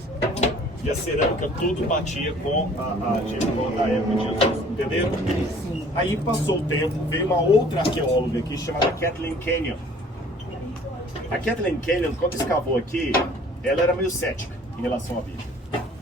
E a cerâmica tudo batia com a Jericó da época de Jesus, entenderam? Aí passou o tempo, veio uma outra arqueóloga aqui chamada Kathleen Kenyon. A Kathleen Kenyon, quando escavou aqui, ela era meio cética em relação à Bíblia.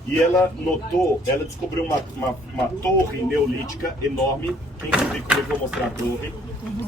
E ela notou, ela descobriu uma torre neolítica enorme. Quem quiser comigo, eu vou mostrar a torre,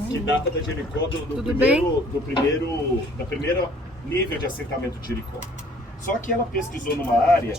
que data da Jericó, do primeiro nível de assentamento de Jericó. Só que ela pesquisou numa área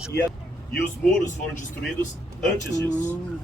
e os muros foram destruídos antes disso.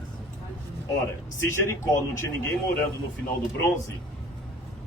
Ora, se Jericó não tinha ninguém morando no final do bronze,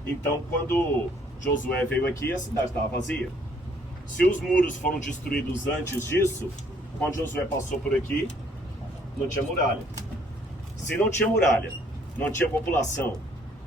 então quando Josué veio aqui, a cidade estava vazia. Se os muros foram destruídos antes disso, quando Josué passou por aqui, não tinha muralha. Se não tinha muralha, não tinha população,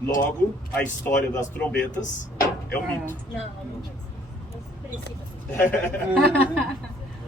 logo a história das trombetas é um mito.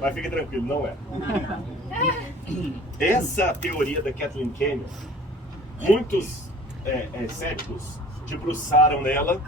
Mas fique tranquilo, não é. Essa teoria da Kathleen Kenyon, muitos céticos debruçaram nela.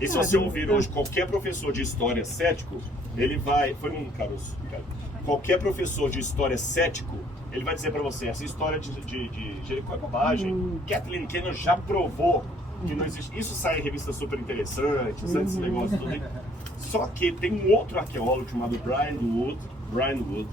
E se você ouvir hoje qualquer professor de história cético, ele vai... Foi um caroço, cara. Qualquer professor de história cético, ele vai dizer para você, essa história de Jericó é bobagem. Kathleen Kenyon já provou que não existe. Isso sai em revistas super interessantes, esse negócio tudo. Só que tem um outro arqueólogo chamado Brian Wood,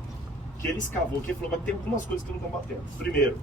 que ele escavou aqui e falou, mas tem algumas coisas que não estão batendo. Primeiro,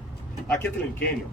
a Kathleen Kenyon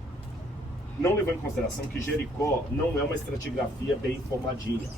não levou em consideração que Jericó não é uma estratigrafia bem formadinha.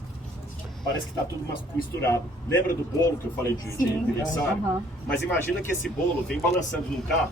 Parece que está tudo misturado. Lembra do bolo que eu falei de aniversário? Mas imagina que esse bolo vem balançando num carro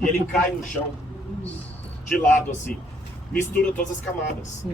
e ele cai no chão, de lado assim. Mistura todas as camadas.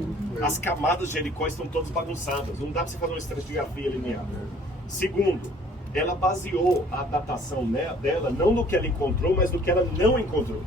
As camadas de Jericó estão todas bagunçadas. Não dá para você fazer uma estratigrafia linear. Segundo, ela baseou a datação dela não no que ela encontrou, mas no que ela não encontrou.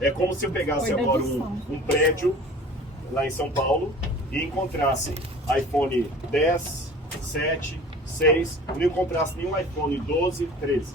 É como se eu pegasse agora um prédio lá em São Paulo e encontrasse iPhone 10, 7, 6, e não encontrasse nenhum iPhone 12, 13.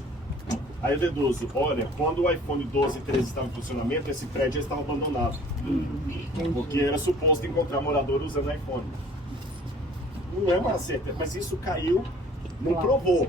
Aí eu deduzo, olha, quando o iPhone 12 e 13 estava em funcionamento, esse prédio já estava abandonado. Porque era suposto encontrar morador usando iPhone. Não é uma certeza, mas isso caiu, não provou.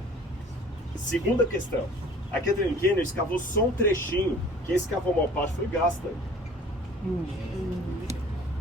Segunda questão, a Kathleen Kenyon escavou só um trechinho. Quem escavou a maior parte foi Gaston.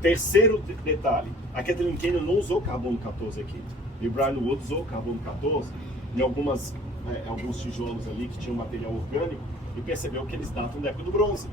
Terceiro detalhe, a Kathleen Kenyon não usou carbono 14 aqui. E o Brian Wood usou carbono 14 em alguns tijolos ali que tinham material orgânico e percebeu que eles datam da época do bronze.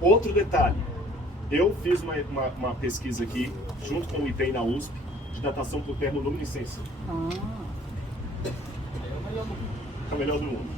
Outro detalhe, eu fiz uma pesquisa aqui, junto com o IPEI na USP, de datação por termoluminescência. É o melhor do mundo.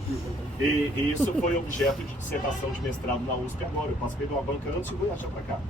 E isso foi objeto de dissertação de mestrado na USP agora. Eu participei de uma banca antes e vou achar pra cá.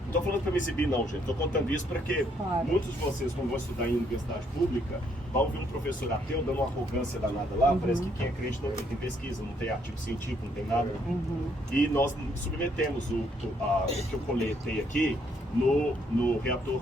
Não estou falando para me exibir, não, gente. Estou contando isso para que muitos de vocês, quando vão estudar em universidade pública, vão ver um professor ateu dando uma arrogância danada lá. Parece que quem é crente não tem pesquisa, não tem artigo científico, não tem nada. E nós submetemos o que eu coletei aqui no reator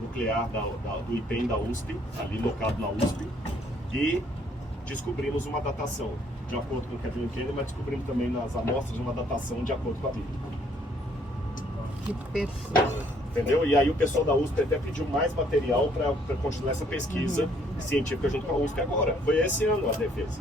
nuclear do IPEM da USP, ali locado na USP, e descobrimos uma datação de acordo com o Kathleen Kennedy, mas descobrimos também nas amostras uma datação de acordo com a Bíblia. Que pessoa. Entendeu? E aí o pessoal da USP até pediu mais material para continuar essa pesquisa científica junto com a USP agora. Foi esse ano a defesa.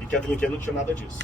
E Kathleen Kennedy não tinha nada disso.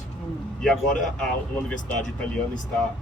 E agora uma universidade italiana está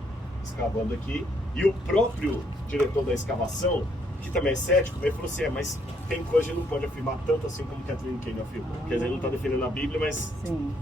escavando aqui. E o próprio diretor da escavação, que também é cético, ele falou assim, mas tem coisa que a gente não pode afirmar tanto assim como Kathleen Kennedy afirmou. Quer dizer, ele não está defendendo a Bíblia, mas... Sim.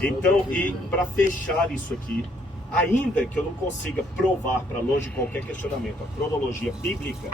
Então, e para fechar isso aqui, ainda que eu não consiga provar para longe de qualquer questionamento a cronologia bíblica,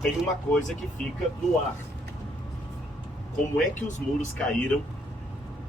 tem uma coisa que fica no ar. Como é que os muros caíram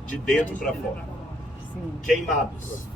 de dentro para fora? Sim. Queimados.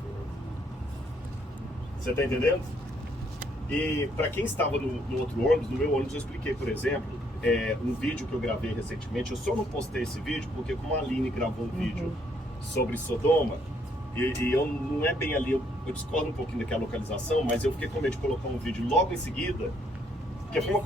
Você está entendendo? E para quem estava no outro ônibus, no meu ônibus eu expliquei, por exemplo, um vídeo que eu gravei recentemente. Eu só não postei esse vídeo porque como a Aline gravou um vídeo sobre Sodoma, e eu não é bem ali, eu discordo um pouquinho daquela localização, mas eu fiquei com medo de colocar um vídeo logo em seguida, porque foi uma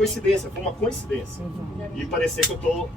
coincidência. E parecia que eu estou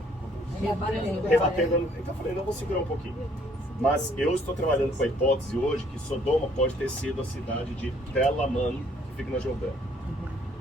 rebatendo. Então eu falei, não, vou segurar um pouquinho. Mas eu estou trabalhando com a hipótese hoje que Sodoma pode ter sido a cidade de Tel Aman, que fica na Jordânia.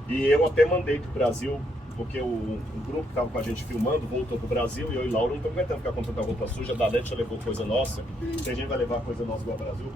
E eu até mandei para o Brasil, porque o grupo que estava com a gente filmando voltou para o Brasil e eu e Laura não estamos aguentando ficar comprando roupa suja. Da Lete já levou coisa nossa, tem gente vai levar coisa nossa igual ao Brasil.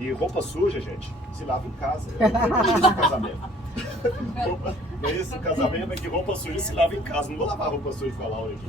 E roupa suja, gente, se lava em casa. É isso o casamento. Não é isso o casamento, é que roupa suja se lava em casa. Não vou lavar roupa suja com a Laura aqui.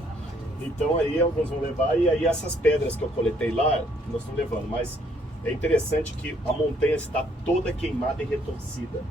Então aí alguns vão levar, e aí essas pedras que eu coletei lá, nós estamos levando. Mas é interessante que a montanha está toda queimada e retorcida.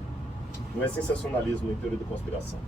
Não é sensacionalismo em teoria da conspiração.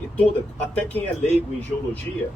E toda, até quem é leigo em geologia,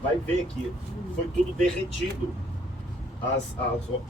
vai ver que foi tudo derretido.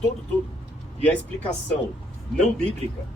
Tudo. E a explicação não bíblica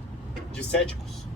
de céticos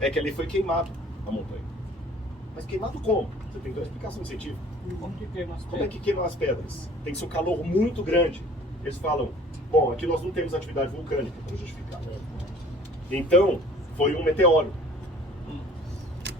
é que ali foi queimado a montanha. Mas queimado como? Você tem que dar uma explicação científica. Como é que queimam as pedras? Tem que ser um calor muito grande. Eles falam, bom, aqui nós não temos atividade vulcânica para justificar. Então, foi um meteoro.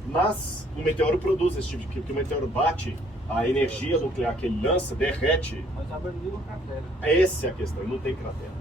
Mas o meteoro produz esse tipo de... Porque o meteoro bate, a energia nuclear que ele lança, derrete. Mas abriu uma cratera. Essa é a questão, não tem cratera.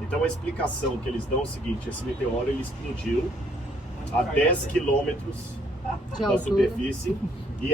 Então a explicação que eles dão é o seguinte, esse meteoro ele explodiu a 10 quilômetros da superfície e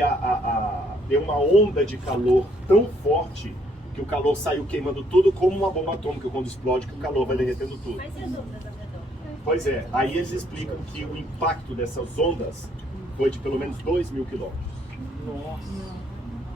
deu uma onda de calor tão forte que o calor saiu queimando tudo como uma bomba atômica quando explode, que o calor vai derretendo tudo. Mas e as ondas ao redor? Pois é, aí eles explicam que o impacto dessas ondas foi de pelo menos 2.000 quilômetros. Nossa.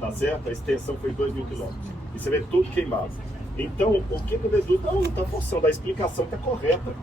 Tá certo? A extensão foi 2.000 quilômetros. E você vê tudo queimado. Então, o que eu deduzo? Não está forçando, a explicação está correta.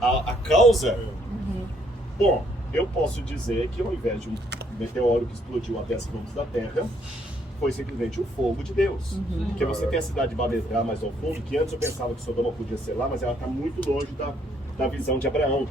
A causa... Bom, eu posso dizer que ao invés de um meteoro que explodiu a 10 quilômetros da Terra, foi simplesmente o fogo de Deus. Porque você tem a cidade de Babedra mais ao fundo, que antes eu pensava que Sodoma podia ser lá, mas ela está muito longe da visão de Abraão.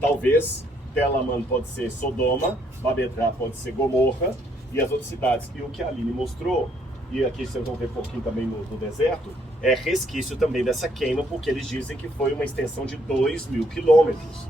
Talvez Tel Aman pode ser Sodoma, Babedra pode ser Gomorra e as outras cidades. E o que a Aline mostrou, e aqui vocês vão ver um pouquinho também no deserto, é resquício também dessa queima, porque eles dizem que foi uma extensão de 2.000 quilômetros.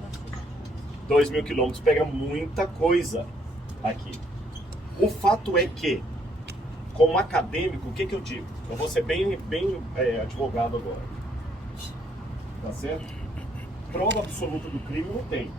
2.000 quilômetros pega muita coisa aqui. O fato é que, como acadêmico, o que eu digo? Eu vou ser bem advogado agora. Tá certo? Prova absoluta do crime não tem.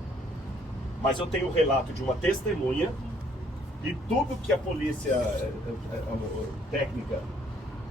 Mas eu tenho o relato de uma testemunha e tudo que a polícia técnica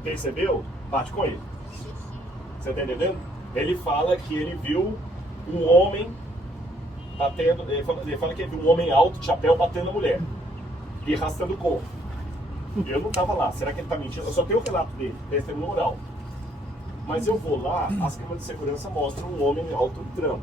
percebeu, bate com ele. Você tá entendendo? Ele fala que ele viu um homem batendo, ele fala que ele viu um homem alto, de chapéu, batendo na mulher e arrastando o corpo. Eu não estava lá, será que ele está mentindo? Eu só tenho o relato dele, testemunho oral. Mas eu vou lá, as câmeras de segurança mostram um homem alto entrando.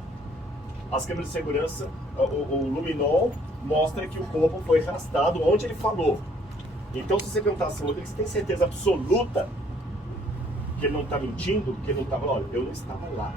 As câmeras de segurança, o luminol mostra que o corpo foi arrastado onde ele falou. Então, se você perguntar assim, Rodrigo, você tem certeza absoluta que ele não está mentindo? Que ele não estava lá? Olha, eu não estava lá.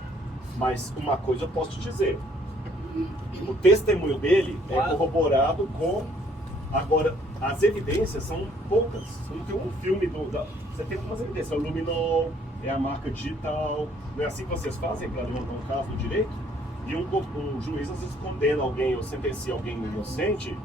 Mas uma coisa eu posso te dizer. O testemunho dele é corroborado com... Agora, as evidências são poucas. Você não tem um filme você tem algumas evidências. É o luminol, é a marca digital. Não é assim que vocês fazem para levantar um caso do direito? E um juiz às vezes condena alguém ou sentencia alguém inocente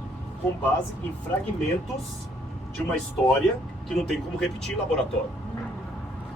com base em fragmentos de uma história que não tem como repetir em laboratório.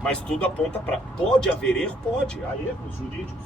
Mas tudo aponta para... Pode haver erro? Pode. Há erros jurídicos.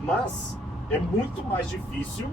Mas é muito mais difícil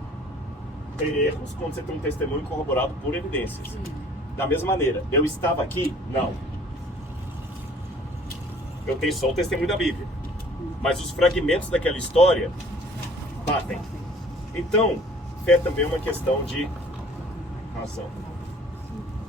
ter erros quando você tem um testemunho corroborado por evidências. Da mesma maneira, eu estava aqui? Não. Eu tenho só o testemunho da Bíblia. Mas os fragmentos daquela história batem. Então, fé também é uma questão de razão.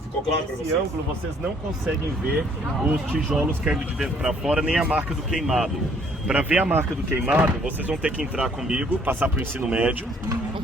Ficou claro para vocês? Nesse ângulo, vocês não conseguem ver os tijolos caindo de dentro para fora, nem a marca do queimado. Para ver a marca do queimado, vocês vão ter que entrar comigo, passar para o ensino médio.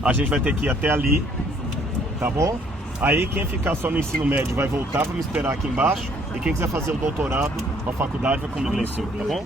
A gente vai ter que ir até ali, tá bom? Aí quem ficar só no ensino médio vai voltar para me esperar aqui embaixo. E quem quiser fazer o doutorado, a faculdade, vai comigo lá em cima, tá bom?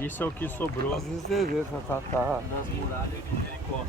Isso é o que sobrou Às vezes você vê, tá. nas muralhas de Jericó.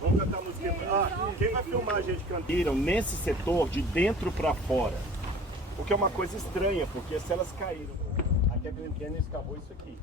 Vamos cantar a música. Quem vai filmar a gente cantando nesse setor de dentro para fora? Porque é uma coisa estranha, porque se elas caíram, aqui a Grand Canyon escavou isso aqui.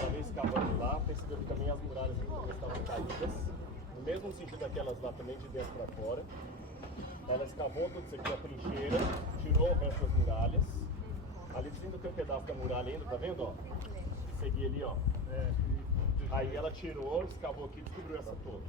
Uma vez escavando lá, percebeu que também as muralhas aqui estavam caídas. No mesmo sentido daquelas lá também de dentro para fora. Ela escavou tudo isso aqui, a trincheira, tirou o resto das muralhas. Ali ainda tem um pedaço da muralha ainda, tá vendo? Ó? Segui ali, ó. Aí ela tirou, escavou aqui e descobriu essa torre.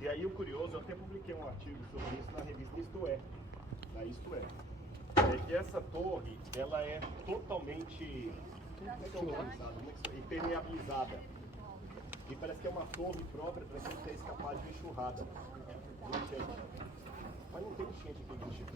E aí o curioso, eu até publiquei um artigo sobre isso na revista Isto É. Na Isto É. É que essa torre, ela é totalmente impermeabilizada. E parece que é uma torre própria para você ter escapado de enxurrada. Mas não tem enchente aqui de enchente.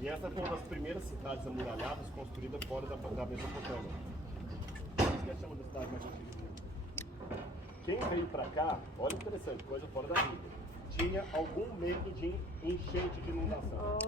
E essa foi uma das primeiras cidades amuralhadas construídas fora da Mesopotâmia. Isso que chama de cidade mais antiga. Quem veio para cá, olha interessante, coisa fora da Bíblia, tinha algum medo de enchente, de inundação.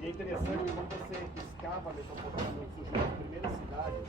E é interessante que quando você escava a Mesopotâmia, surgiu as primeiras cidades,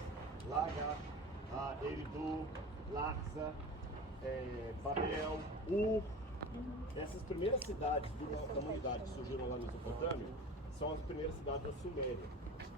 Laga, Eridu, Larsa, Babel, Ur. Essas primeiras cidades da humanidade que surgiram lá na Mesopotâmia são as primeiras cidades da Suméria.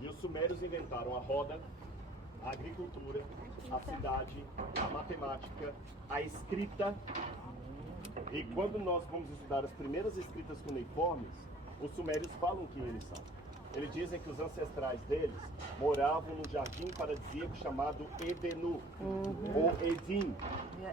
E os sumérios inventaram a roda, a agricultura, a cidade, a matemática, a escrita. E quando nós vamos estudar as primeiras escritas cuneiformes, os sumérios falam quem eles são. Eles dizem que os ancestrais deles moravam num jardim paradisíaco chamado Edenu, ou Edim.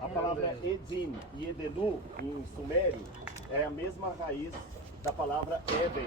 A palavra Edim e Edenu, em sumério, é a mesma raiz da palavra Éden.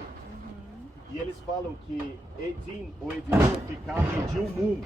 E eles falam que Edim, ou Edenu, ficava em Dilmun.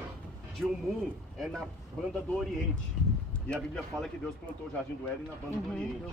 Dilmun é na banda do Oriente. E a Bíblia fala que Deus plantou o Jardim do Éden na banda do Oriente.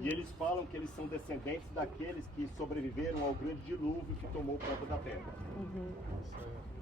E eles falam que eles são descendentes daqueles que sobreviveram ao grande dilúvio que tomou conta da terra.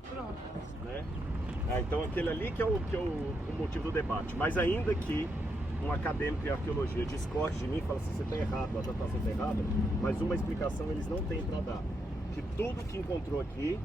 Pronto. Né? Então aquele ali que é o motivo do debate. Mas ainda que um acadêmico em arqueologia discorde de mim e fala assim, você está errado, a datação está errada, mas uma explicação eles não têm para dar. Que tudo que encontrou aqui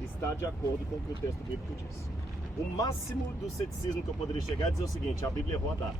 está de acordo com o que o texto bíblico diz. O máximo do ceticismo que eu poderia chegar é dizer o seguinte, a Bíblia errou a data,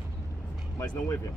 mas não o evento.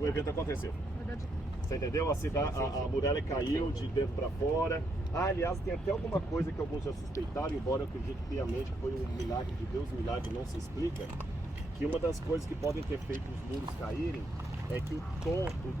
O evento aconteceu. Você entendeu? A muralha caiu de dentro para fora. Aliás, tem até alguma coisa que alguns já suspeitaram, embora eu acredite piamente que foi um milagre de Deus, um milagre não se explica, que uma das coisas que podem ter feito os muros caírem é que o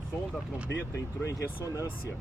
som da trombeta entrou em ressonância.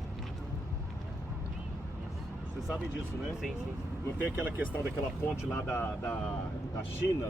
Vocês sabem disso, né? Sim. Não tem aquela questão daquela ponte lá da China?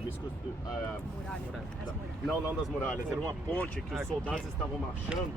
Não das muralhas. Era uma ponte que os soldados estavam marchando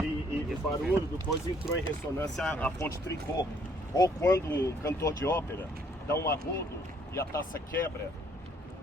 e o barulho depois entrou em ressonância, a ponte trincou. Ou quando um cantor de ópera dá um agudo e a taça quebra,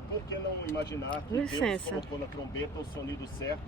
por que não imaginar que Deus colocou na trombeta o sonido certo?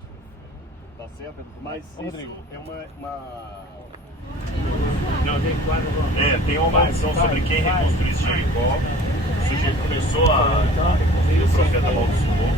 Tá certo? Mas isso é uma Tem uma maldição sobre quem reconstruir Jericó. O sujeito começou a reconstruir, o profeta amaldiçoou.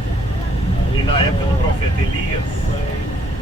E na época do profeta Elias,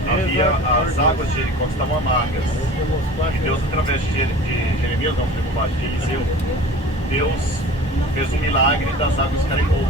havia as águas de Jericó que estavam amargas. E Deus, através de Jeremias, não, foi bobagem, de Eliseu, Deus fez um milagre das águas ficarem boas.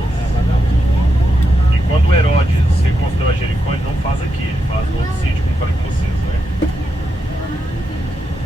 E quando Herodes reconstrói Jericó, ele não faz aqui, ele faz no outro sítio, como falei com vocês, né?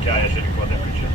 Que aí é Jericó da época de Jesus.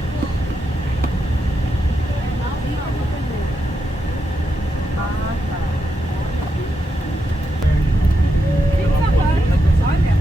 Olha,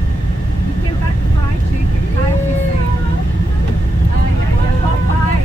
e tentar que vai, Chico. Ai, eu pensei. Ai, papai.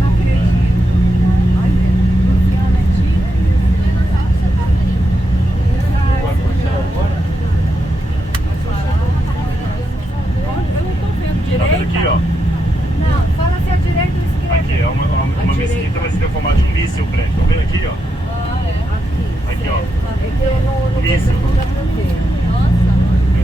Não acredito. Olha, Luciana, Chico. Eu não tô vendo Tá vendo direito. aqui, ó? Não, fala se é direito ou esquerda. Aqui, é uma mesquita, vai ser o formato de um míssil, prédio. Tá vendo aqui, ó? Aqui, ó. Míssil.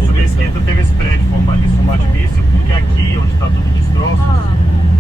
Essa mesquita teve esse prédio em formato de míssil, porque aqui, onde está tudo destroços,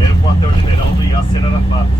era o quartel-general do Yasser Arafat.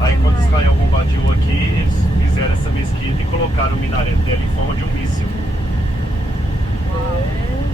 Aí, quando Israel bombardeou aqui, eles fizeram essa mesquita e colocaram o minareto dela em forma de um míssil.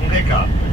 Um recado, né?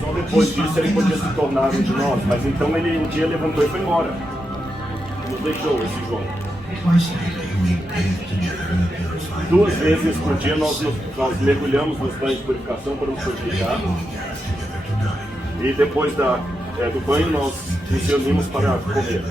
Só depois disso ele podia se tornar um de nós, mas então ele um dia levantou e foi embora. Nos deixou esse João. 2 vezes por dia nós mergulhamos nos banhos de purificação para nos purificar. E depois do banho nós nos reunimos para comer.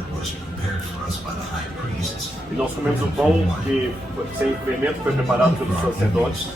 E nós comemos o pão que, sem fermento, foi preparado pelos sacerdotes.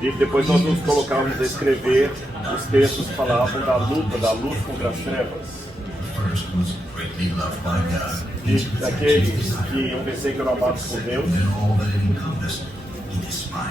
E depois nós nos colocávamos a escrever os textos que falavam da luta, da luz contra as trevas. E daqueles que iam vencer que eram amados por Deus.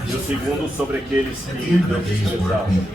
E o segundo sobre aqueles que Deus desprezavam.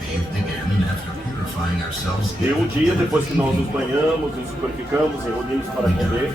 E um dia, depois que nós nos banhamos, nos purificamos e reunimos para comer,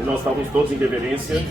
e nós estávamos todos em reverência,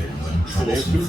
silêncio,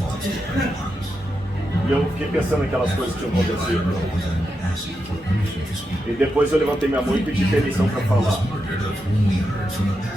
e eu fiquei pensando naquelas coisas que tinham acontecido. E depois eu levantei minha mão e pedi permissão para falar.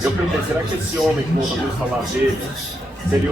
Eu perguntei, será que esse homem que nós ouvimos falar dele seria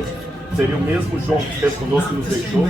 o mesmo João que esteve conosco e nos deixou?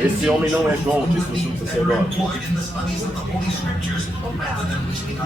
Esse homem não é João, disse o sumo sacerdote.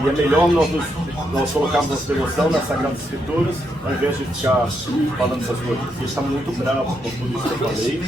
E é melhor nós colocarmos nossa devoção nas Sagradas Escrituras, ao invés de ficar falando essas coisas. Ele está muito bravo por tudo isso que eu falei.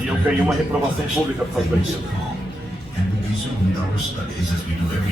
E eu ganhei uma reprovação pública por causa daquilo.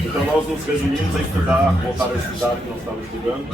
Então nós nos resumimos a estudar, voltar a estudar o que nós estávamos estudando.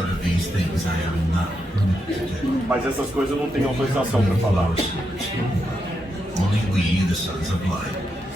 Mas essas coisas eu não tenho autorização para falar.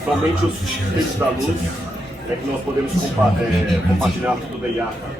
Somente os filhos da luz é que nós podemos compartilhar tudo da Yaka.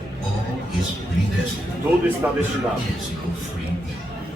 Tudo está destinado.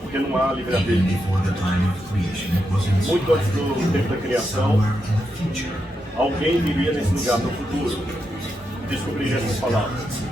Porque não há livre-arbítrio. Muito antes do tempo da criação, alguém viria nesse lugar no futuro e descobriria essas palavras.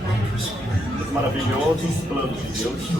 Os maravilhosos planos de Deus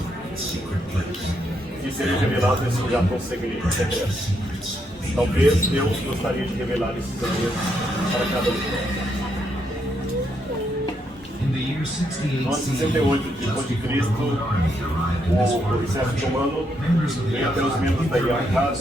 que seriam revelados nesse lugar com segredo secreto. Talvez Deus gostaria de revelar esses segredos para cada um. No ano 68 depois de Cristo, o exército romano veio até os membros da Yahá,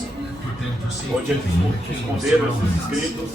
onde eles esconderam esses escritos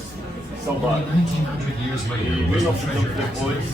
e salvaram. E 1900 anos depois,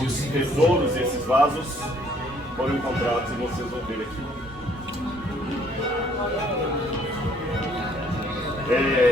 os tesouros desses vasos foram encontrados e vocês vão ver aqui.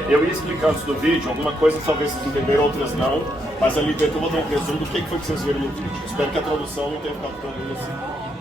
Eu ia explicar antes do vídeo, alguma coisa talvez vocês entenderam, outras não, mas ali dentro eu vou dar um resumo do que foi que vocês viram no vídeo. Espero que a tradução não tenha ficado tão ruim assim.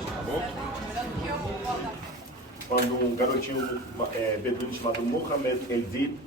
Tá bom? Quando um garotinho beduíno chamado Mohamed El-Dib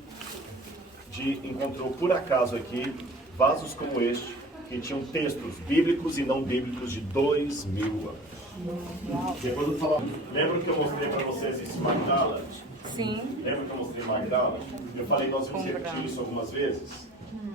encontrou por acaso aqui vasos como este, que tinham textos bíblicos e não bíblicos de 2000 anos. Depois eu falo, lembra que eu mostrei para vocês esse Magdala? Sim. Lembra que eu mostrei Magdala? Eu falei, nós vamos repetir isso algumas vezes.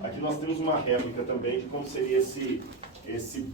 Aqui nós temos uma réplica também de como seria esse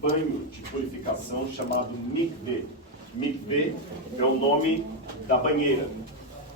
banho de purificação chamado mikveh. Mikveh é o nome da banheira,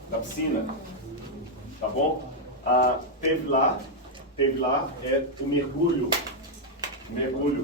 da piscina. Tá bom? Teve lá o mergulho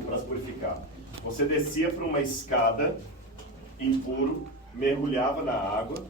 para se purificar. Você descia para uma escada impuro, mergulhava na água.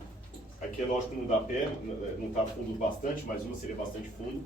Aqui é lógico que não dá pé, não está fundo bastante, mas uma seria bastante fundo.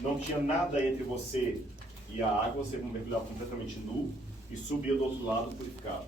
Não tinha nada entre você e a água, você mergulhava completamente nu e subia do outro lado purificado.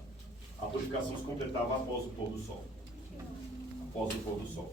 A purificação se completava após o pôr do sol. Após o pôr do sol.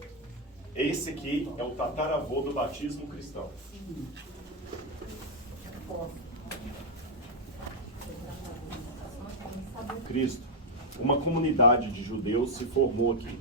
Esse aqui é o tataravô do batismo cristão. Cristo, uma comunidade de judeus se formou aqui.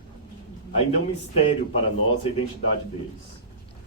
Ainda é um mistério para nós a identidade deles.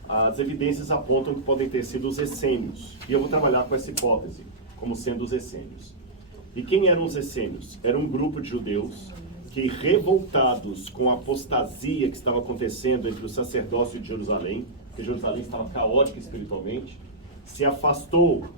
As evidências apontam que podem ter sido os essênios, e eu vou trabalhar com essa hipótese, como sendo os essênios. E quem eram os essênios? Era um grupo de judeus que, revoltados com a apostasia que estava acontecendo entre o sacerdócio de Jerusalém, porque Jerusalém estava caótica espiritualmente, se afastou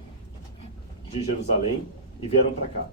de Jerusalém e vieram para cá.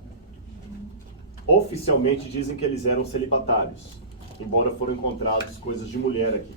Oficialmente dizem que eles eram celibatários, embora foram encontrados coisas de mulher aqui.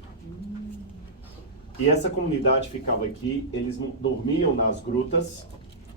E essa comunidade ficava aqui, eles dormiam nas grutas,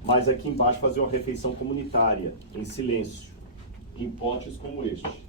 mas aqui embaixo faziam uma refeição comunitária, em silêncio, em potes como este,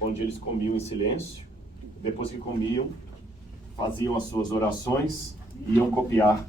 onde eles comiam em silêncio. Depois que comiam, faziam as suas orações e iam copiar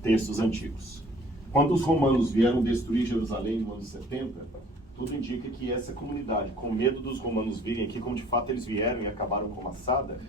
textos antigos. Quando os romanos vieram destruir Jerusalém no ano 70, tudo indica que essa comunidade, com medo dos romanos virem aqui, como de fato eles vieram e acabaram com Massada,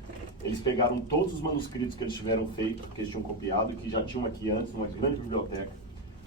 eles pegaram todos os manuscritos que eles tiveram feito, que eles tinham copiado e que já tinham aqui antes, numa grande biblioteca,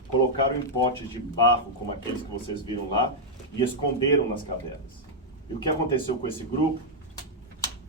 colocaram em potes de barro, como aqueles que vocês viram lá, e esconderam nas cavernas. E o que aconteceu com esse grupo?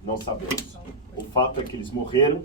Não sabemos. O fato é que eles morreram,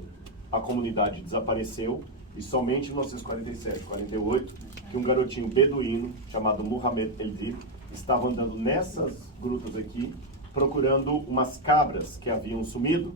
a comunidade desapareceu, e somente em 1947, 48, que um garotinho beduíno, chamado Muhammad El-Dib, estava andando nessas grutas aqui, procurando umas cabras que haviam sumido,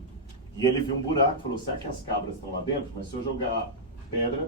e ele viu um buraco, falou, será que as cabras estão lá dentro? Mas se eu jogar pedra,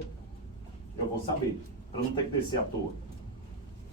eu vou saber, para não ter que descer à toa.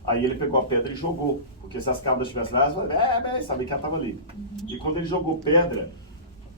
Aí ele pegou a pedra e jogou, porque se as cabras estivessem lá, elas sabia que ela estava ali. E quando ele jogou pedra,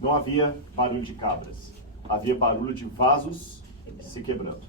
não havia barulho de cabras, havia barulho de vasos se quebrando.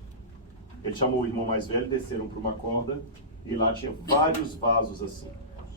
Ele chamou o irmão mais velho, desceram para uma corda, e lá tinha vários vasos assim.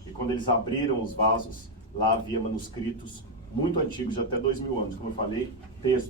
E quando eles abriram os vasos, lá havia manuscritos muito antigos, de até 2000 anos, como eu falei,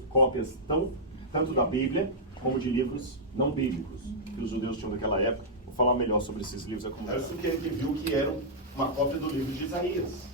cópias tanto da Bíblia, como de livros não bíblicos, que os judeus tinham naquela época. Vou falar melhor sobre esses livros. Assim que ele viu que era uma cópia do livro de Isaías,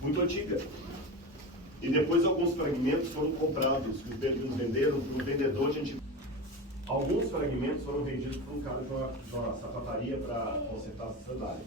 muito antiga. E depois alguns fragmentos foram comprados, que os beduínos venderam para um vendedor de antigos. Alguns fragmentos foram vendidos por um cara de uma sapataria para consertar a sandália.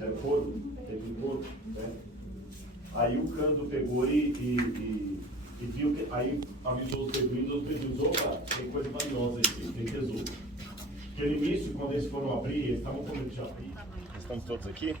Era couro, teve couro, né? Aí o Cando pegou e viu que, aí avisou os beduínos, opa, tem coisa valiosa aqui, tem tesouro. Porque no início, quando eles foram abrir, eles estavam com medo de abrir. Estamos todos aqui.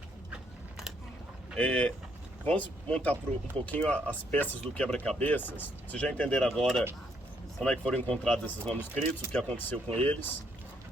Vamos montar um pouquinho as peças do quebra-cabeças. Vocês já entenderam agora como é que foram encontrados esses manuscritos, o que aconteceu com eles.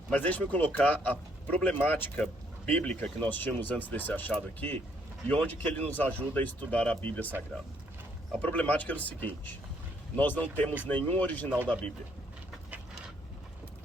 Mas deixe-me colocar a problemática bíblica que nós tínhamos antes desse achado aqui e onde que ele nos ajuda a estudar a Bíblia Sagrada. A problemática é o seguinte: nós não temos nenhum original da Bíblia.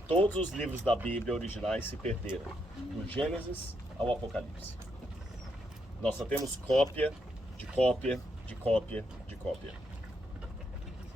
Todos os livros da Bíblia originais se perderam, do Gênesis ao Apocalipse. Nós só temos cópia de cópia, de cópia, de cópia.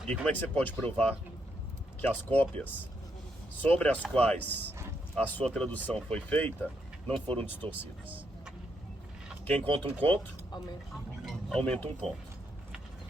E como é que você pode provar que as cópias sobre as quais a sua tradução foi feita não foram distorcidas? Quem conta um conto, aumenta um ponto.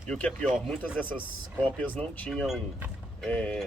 E o que é pior, muitas dessas cópias não tinham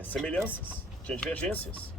semelhanças, tinham divergências.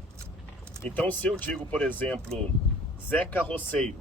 Então, se eu digo, por exemplo, Zé Carroceiro,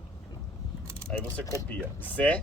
aí você copia Zé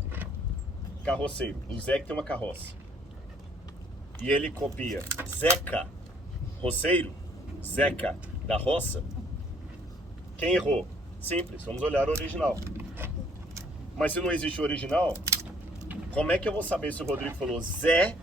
Carroceiro, o Zé que tem uma carroça. E ele copia Zeca Roceiro, Zeca da roça. Quem errou? Simples, vamos olhar o original. Mas se não existe o original, como é que eu vou saber se o Rodrigo falou Zé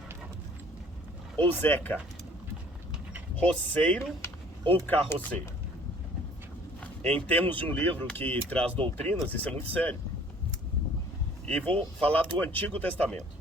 ou Zeca? Roceiro ou carroceiro? Em termos de um livro que traz doutrinas, isso é muito sério. E vou falar do Antigo Testamento.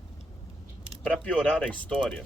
Para piorar a história,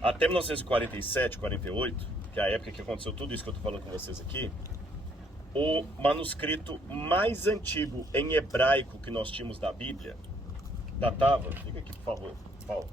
Até 1947, 48, que é a época que aconteceu tudo isso que eu estou falando com vocês aqui, o manuscrito mais antigo em hebraico que nós tínhamos da Bíblia, datava, fica aqui por favor, Paulo.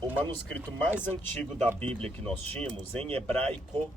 O manuscrito mais antigo da Bíblia que nós tínhamos em hebraico,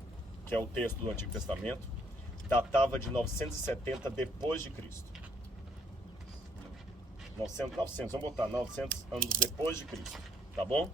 que é o texto do Antigo Testamento, datava de 970 depois de Cristo. 900, vamos botar 900 anos depois de Cristo, tá bom?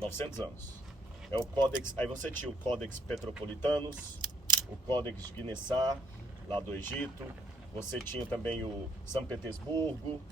900 anos. É o Códex, aí você tinha o Códex Petropolitanos, o Códex de Guinnessá, lá do Egito, você tinha também o São Petersburgo,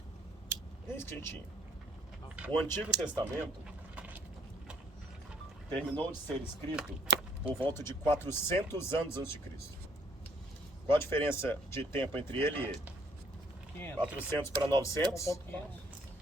é isso que a gente tinha. O Antigo Testamento terminou de ser escrito por volta de 400 anos antes de Cristo. Qual a diferença de tempo entre ele e ele? 400 para 900?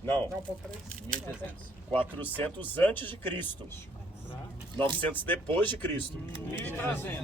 Não. 1300. 400 antes de Cristo. 900 depois de Cristo.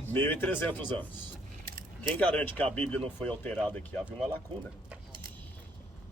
1300 anos. Quem garante que a Bíblia não foi alterada aqui? Havia uma lacuna.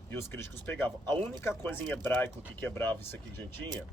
E os críticos pegavam. A única coisa em hebraico que quebrava isso aqui que a gente tinha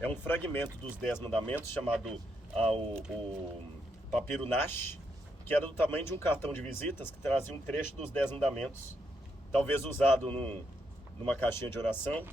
é um fragmento dos 10 mandamentos chamado o papiro Nash, que era do tamanho de um cartão de visitas que trazia um trecho dos 10 mandamentos, talvez usado numa caixinha de oração,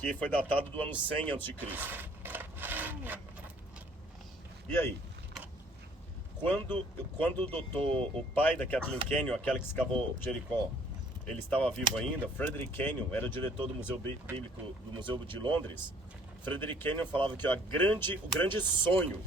que foi datado do ano 100 a.C. E aí? Quando o pai da Kathleen Kenyon, aquela que escavou Jericó, ele estava vivo ainda, Frederick Kenyon era o diretor do Museu Bíblico do Museu de Londres. Frederick Kenyon falava que o grande sonho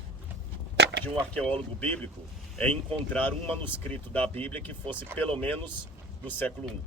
de um arqueólogo bíblico é encontrar um manuscrito da Bíblia que fosse pelo menos do século I.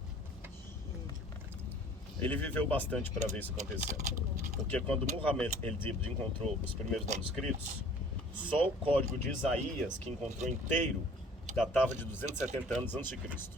Ele viveu bastante para ver isso acontecendo. Porque quando Muhammad el-Dibd encontrou os primeiros manuscritos, só o código de Isaías, que encontrou inteiro, datava de 270 anos antes de Cristo.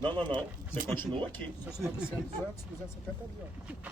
Não. Você continua aqui. Se fosse 900 antes, 270 ali, ó.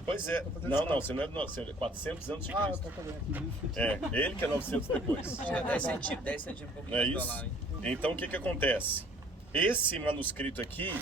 Pois é. Não, você não é 900, é 400 antes de Ah, eu Cristo. tô vendo aqui. É, ele que é 900 depois. 10 centímetros, um pouquinho Não é de isso? dólar, hein? Então o que acontece? Esse manuscrito aqui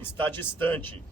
está distante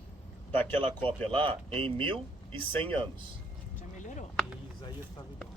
daquela cópia lá em 1100 anos. Já melhorou. Isaías estava igual.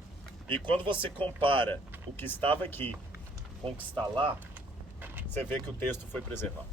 E quando você compara o que estava aqui com o que está lá, você vê que o texto foi preservado.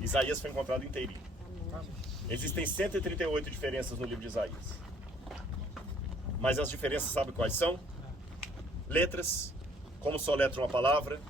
Isaías foi encontrado inteirinho. Existem 138 diferenças no livro de Isaías. Mas as diferenças, sabe quais são? Letras, como soletra uma palavra.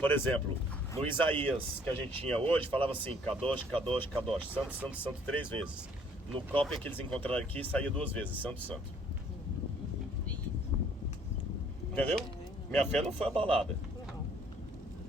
Por exemplo, no Isaías que a gente tinha hoje, falava assim, Kadosh, Kadosh, Kadosh, santo, santo, santo 3 vezes. No cópia que eles encontraram aqui, saía 2 vezes, santo, santo. Entendeu? Minha fé não foi abalada.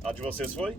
A de vocês foi?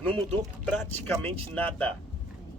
Não mudou praticamente nada.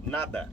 Nada.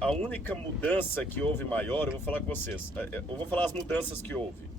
A única mudança que houve maior, eu vou falar com vocês. Eu vou falar as mudanças que houve.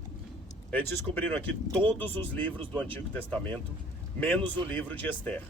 Eles descobriram aqui todos os livros do Antigo Testamento, menos o livro de Esther.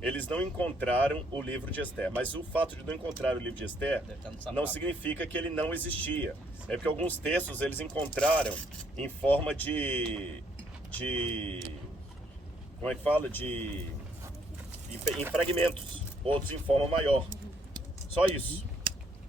Eles não encontraram o livro de Esther. Mas o fato de não encontrar o livro de Esther não significa que ele não existia. É porque alguns textos eles encontraram em forma de como é que fala? Em fragmentos, outros em forma maior. Só isso.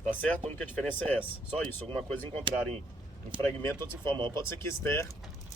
Tá certo? A única diferença é essa. Só isso. Alguma coisa encontraram em fragmento, outros em forma maior. Pode ser que Esther...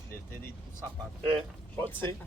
Deve ter ido pro sapato. É, pode ser.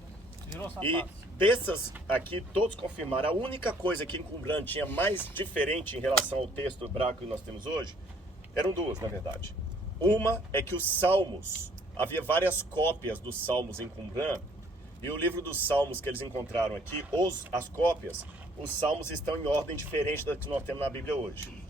Virou sapato. E dessas aqui, todos confirmaram. A única coisa que em Qumran tinha mais diferente em relação ao texto hebraico que nós temos hoje, eram duas, na verdade. Uma é que os Salmos, havia várias cópias dos Salmos em Qumran, e o livro dos Salmos que eles encontraram aqui, as cópias, os Salmos estão em ordem diferente da que nós temos na Bíblia hoje.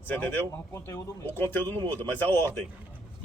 Você entendeu? O conteúdo mesmo. O conteúdo não muda, mas a ordem.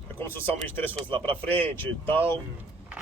É como se o Salmo 23 fosse lá pra frente e tal.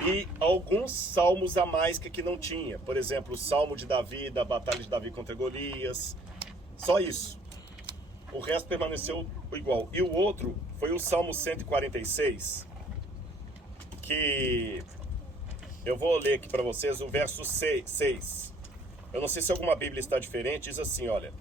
E alguns salmos a mais que aqui não tinha. Por exemplo, o Salmo de Davi, da batalha de Davi contra Golias. Só isso. O resto permaneceu igual. E o outro foi o Salmo 146, que eu vou ler aqui para vocês o verso 6. Eu não sei se alguma Bíblia está diferente. Diz assim, olha: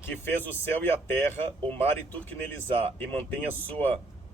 que fez o céu e a terra, o mar e tudo que neles há, e mantém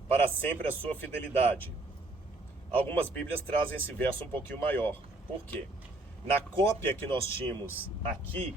para sempre a sua fidelidade. Algumas Bíblias trazem esse verso um pouquinho maior. Por quê? Na cópia que nós tínhamos aqui,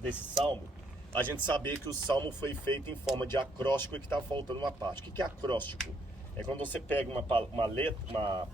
desse salmo, a gente sabia que o salmo foi feito em forma de acróstico e que estava faltando uma parte. O que é acróstico? É quando você pega uma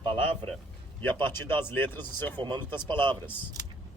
palavra e a partir das letras você vai formando outras palavras.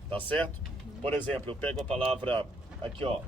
Tá certo? Por exemplo, eu pego a palavra aqui, ó,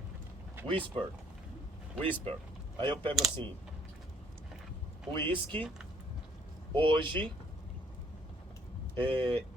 whisper. Whisper. Aí eu pego assim, whisky, hoje,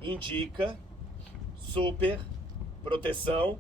indica, super, proteção,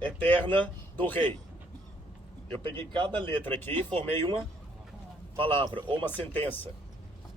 eterna do rei. Eu peguei cada letra aqui e formei uma palavra ou uma sentença.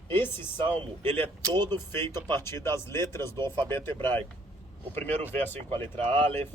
Esse salmo, ele é todo feito a partir das letras do alfabeto hebraico. O primeiro verso vem com a letra Aleph,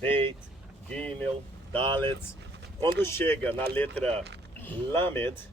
Beit, Gimel, Dalet. Quando chega na letra Lamed,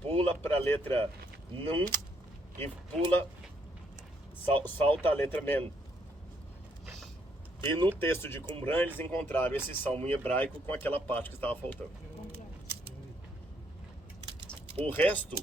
pula para a letra Nun e salta a letra Men. E no texto de Qumran eles encontraram esse salmo em hebraico com aquela parte que estava faltando. O resto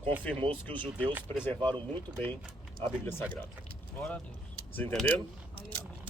confirmou-se que os judeus preservaram muito bem a Bíblia Sagrada. Glória a Deus. Vocês entenderam?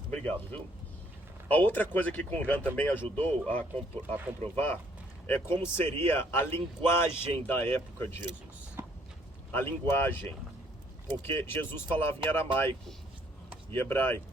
Obrigado, viu? A outra coisa que Qumran também ajudou a comprovar é como seria a linguagem da época de Jesus. A linguagem. Porque Jesus falava em aramaico e hebraico.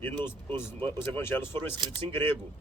E os evangelhos foram escritos em grego.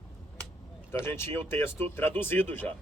Então a gente tinha o texto traduzido já.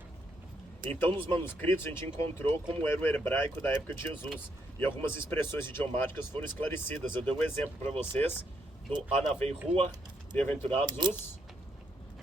Então nos manuscritos a gente encontrou como era o hebraico da época de Jesus. E algumas expressões idiomáticas foram esclarecidas. Eu dei um exemplo para vocês do Anavei Ruach, bem-aventurados os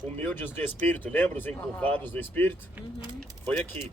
humildes de espírito. Lembra os encurvados do espírito? Foi aqui.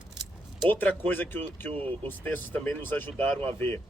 Outra coisa que os textos também nos ajudaram a ver.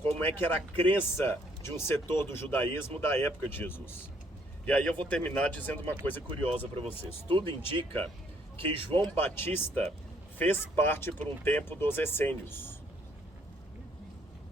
Como é que era a crença de um setor do judaísmo da época de Jesus. E aí eu vou terminar dizendo uma coisa curiosa para vocês. Tudo indica que João Batista fez parte por um tempo dos essênios.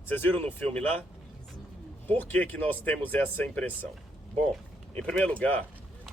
Vocês viram no filme lá? Por que nós temos essa impressão? Bom, em primeiro lugar,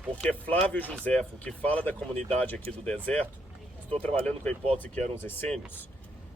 porque Flávio Joséfo, que fala da comunidade aqui do deserto, estou trabalhando com a hipótese que eram os essênios,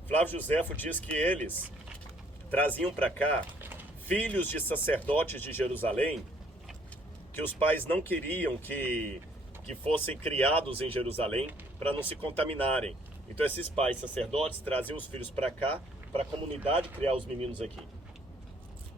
Flávio Joséfo diz que eles traziam para cá filhos de sacerdotes de Jerusalém, que os pais não queriam que fossem criados em Jerusalém para não se contaminarem. Então esses pais sacerdotes traziam os filhos para cá, para a comunidade criar os meninos aqui.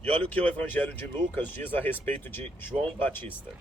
E olha o que o Evangelho de Lucas diz a respeito de João Batista.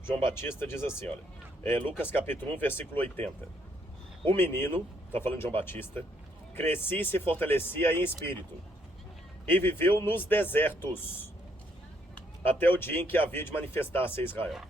João Batista diz assim, olha, Lucas capítulo 1, versículo 80. O menino, está falando de João Batista, crescia e se fortalecia em espírito, e viveu nos desertos, até o dia em que havia de manifestar-se a Israel.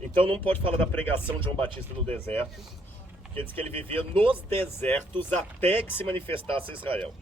Então não pode falar da pregação de João Batista no deserto, que diz que ele vivia nos desertos até que se manifestasse a Israel.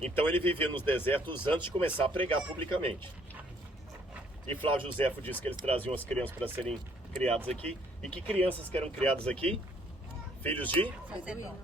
Então ele vivia nos desertos antes de começar a pregar publicamente. E Flávio Joséfo diz que eles traziam as crianças para serem criadas aqui. E que crianças que eram criadas aqui? Filhos de?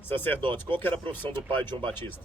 Sacerdotes. Qual que era a profissão do pai de João Batista?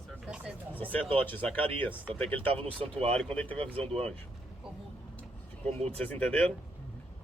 Sacerdote, Zacarias. Até que ele estava no santuário quando ele teve a visão do anjo. Ficou mudo, vocês entenderam?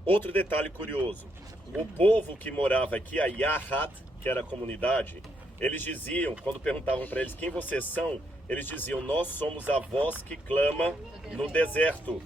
Outro detalhe curioso. O povo que morava aqui, a Yahat, que era a comunidade, eles diziam, quando perguntavam para eles quem vocês são, eles diziam, nós somos a voz que clama no deserto.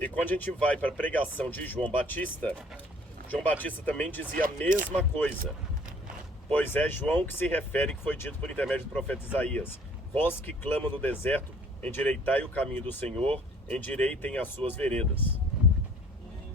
E quando a gente vai para a pregação de João Batista também dizia a mesma coisa. Pois é João que se refere, que foi dito por intermédio do profeta Isaías. Vós que clama no deserto, endireitai o caminho do Senhor, endireitem as suas veredas.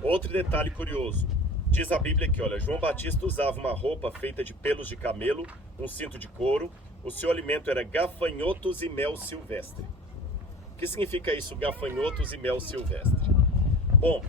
Outro detalhe curioso. Diz a Bíblia que, olha, João Batista usava uma roupa feita de pelos de camelo, um cinto de couro, o seu alimento era gafanhotos e mel silvestre. O que significa isso, gafanhotos e mel silvestre? Bom,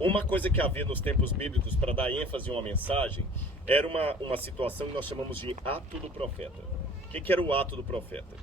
uma coisa que havia nos tempos bíblicos para dar ênfase a uma mensagem era uma situação que nós chamamos de ato do profeta. O que era o ato do profeta?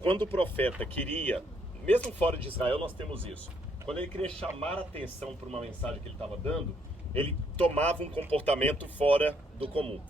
Quando o profeta queria, mesmo fora de Israel nós temos isso, quando ele queria chamar a atenção para uma mensagem que ele estava dando, ele tomava um comportamento fora do comum.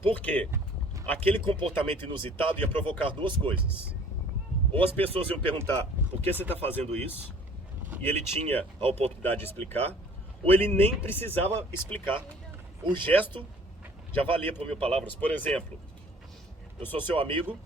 Por quê? Aquele comportamento inusitado ia provocar duas coisas. Ou as pessoas iam perguntar, por que você está fazendo isso? E ele tinha a oportunidade de explicar, ou ele nem precisava explicar. O gesto já valia por 1000 palavras. Por exemplo, eu sou seu amigo,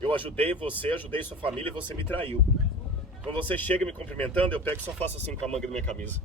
eu ajudei você, ajudei sua família e você me traiu. Quando você chega me cumprimentando, eu pego e só faço assim com a manga da minha camisa.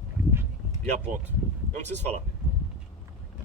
E aponto. Eu não preciso falar.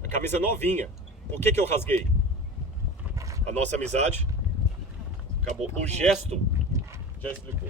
A camisa novinha. Por que eu rasguei? A nossa amizade acabou. O gesto já explicou.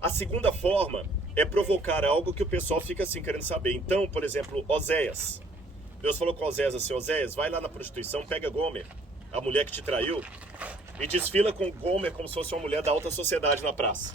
A segunda forma é provocar algo que o pessoal fica assim querendo saber. Então, por exemplo, Oséias. Deus falou com Oséias assim: Oséias, vai lá na prostituição, pega Gomer, a mulher que te traiu, e desfila com Gomer como se fosse uma mulher da alta sociedade na praça.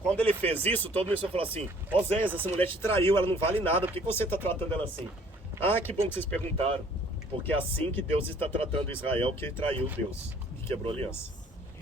Quando ele fez isso, todo mundo falou assim: Oséias, essa mulher te traiu, ela não vale nada, por que você está tratando ela assim? Ah, que bom que vocês perguntaram. Porque é assim que Deus está tratando Israel, que traiu Deus, que quebrou a aliança.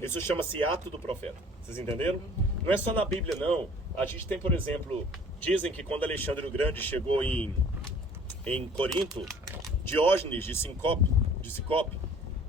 Isso chama-se ato do profeta. Vocês entenderam? Não é só na Bíblia, não. A gente tem, por exemplo, dizem que quando Alexandre o Grande chegou em Corinto, Diógenes de Sicope,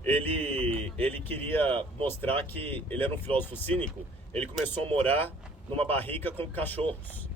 ele queria mostrar que ele era um filósofo cínico. Ele começou a morar numa barrica com cachorros.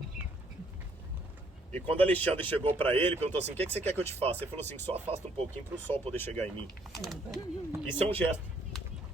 E quando Alexandre chegou para ele, perguntou assim: o que você quer que eu te faça? Ele falou assim: só afasta um pouquinho para o sol poder chegar em mim. Isso é um gesto.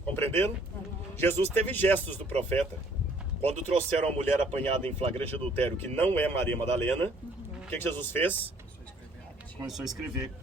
Compreenderam? Jesus teve gestos do profeta. Quando trouxeram a mulher apanhada em flagrante adultério, que não é Maria Madalena, o que Jesus fez? Começou a escrever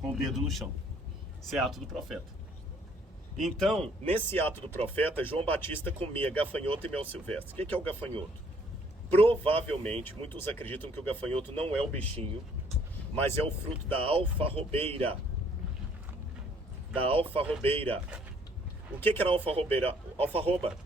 com o dedo no chão. Esse é ato do profeta. Então, nesse ato do profeta, João Batista comia gafanhoto e mel silvestre. O que é o gafanhoto? Provavelmente, muitos acreditam que o gafanhoto não é o bichinho, mas é o fruto da alfarrobeira. Da alfarrobeira. O que era alfarrobeira? Alfarroba.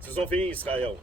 Vocês vão ver em Israel,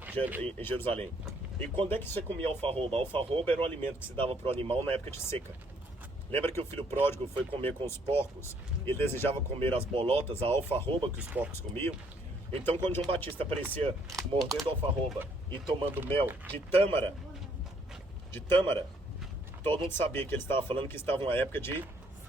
em Jerusalém. E quando é que você comia alfarroba? Alfarroba era um alimento que se dava para o animal na época de seca. Lembra que o filho pródigo foi comer com os porcos? Ele desejava comer as bolotas, a alfarroba que os porcos comiam. Então, quando João Batista aparecia mordendo alfarroba e tomando mel de tâmara, todo mundo sabia que ele estava falando que estava uma época de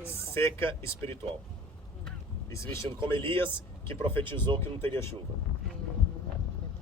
seca espiritual. E se vestindo como Elias, que profetizou que não teria chuva.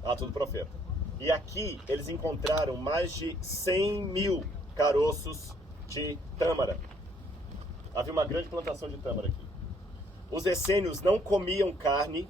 Ato do profeta. E aqui eles encontraram mais de 100.000 caroços de tâmara. Havia uma grande plantação de tâmara aqui. Os essênios não comiam carne,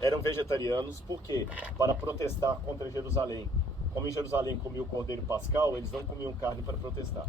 eram vegetarianos. Por quê? Para protestar contra Jerusalém. Como em Jerusalém comia o cordeiro pascal, eles não comiam carne para protestar.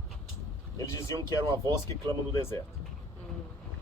Eles diziam que era uma voz que clama no deserto.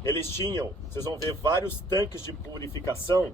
Eles tinham, vocês vão ver, vários tanques de purificação,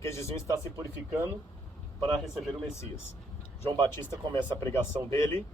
que eles diziam estar se purificando para receber o Messias. João Batista começa a pregação dele,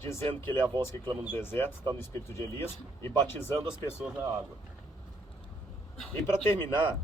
dizendo que ele é a voz que clama no deserto, está no espírito de Elias, e batizando as pessoas na água. E para terminar,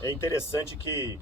é interessante que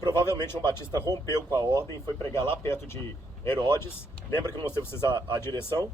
provavelmente João Batista rompeu com a ordem e foi pregar lá perto de Herodes. Lembra que eu mostrei vocês a direção?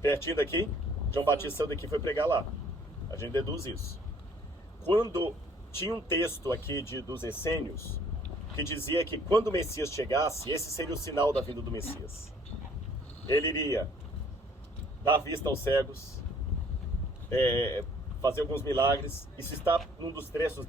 Pertinho daqui. João Batista saiu daqui e foi pregar lá. A gente deduz isso. Quando tinha um texto aqui dos essênios que dizia que quando o Messias chegasse, esse seria o sinal da vinda do Messias. Ele iria dar vista aos cegos, fazer alguns milagres. Isso está num dos trechos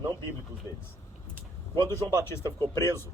não bíblicos deles. Quando João Batista ficou preso,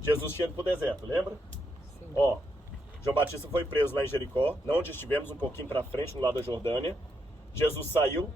Jesus tinha ido para o deserto, lembra? Sim. João Batista foi preso lá em Jericó, onde estivemos um pouquinho para frente, no lado da Jordânia. Jesus saiu,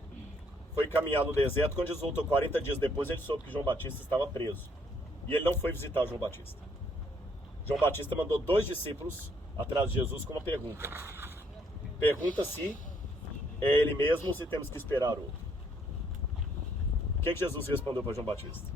foi caminhar no deserto. Quando Jesus voltou 40 dias depois, ele soube que João Batista estava preso. E ele não foi visitar João Batista. João Batista mandou 2 discípulos atrás de Jesus com uma pergunta. Pergunta se é ele mesmo ou se temos que esperar outro. O que Jesus respondeu para João Batista?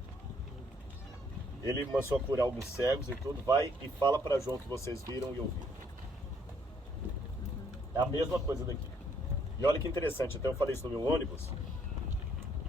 Ele começou a curar alguns cegos e tudo. Vai e fala para João que vocês viram e ouviram. É a mesma coisa daqui. E olha que interessante, até eu falei isso no meu ônibus.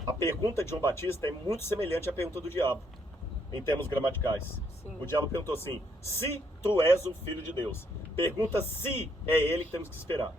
A pergunta de João Batista é muito semelhante à pergunta do diabo, em termos gramaticais. Sim. O diabo perguntou assim: se tu és o filho de Deus. Pergunta se é ele que temos que esperar.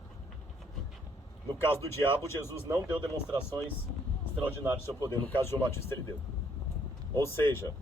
No caso do diabo, Jesus não deu demonstrações extraordinárias do seu poder. No caso de João Batista, ele deu. Ou seja,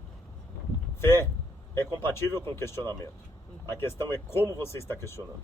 fé é compatível com questionamento. A questão é como você está questionando.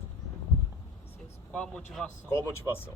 Qual a motivação? Qual a motivação?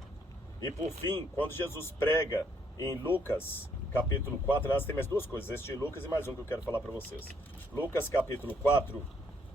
E por fim, quando Jesus prega em Lucas, capítulo 4, aliás, tem mais 2 coisas, este de Lucas e mais um que eu quero falar para vocês. Lucas, capítulo 4,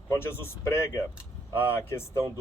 quando Jesus prega a questão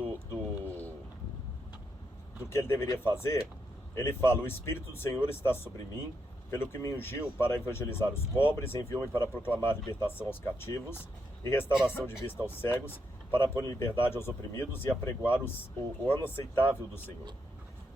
do que ele deveria fazer, ele fala: o Espírito do Senhor está sobre mim, pelo que me ungiu para evangelizar os pobres, enviou-me para proclamar libertação aos cativos e restauração de vista aos cegos, para pôr em liberdade aos oprimidos e apregoar o ano aceitável do Senhor.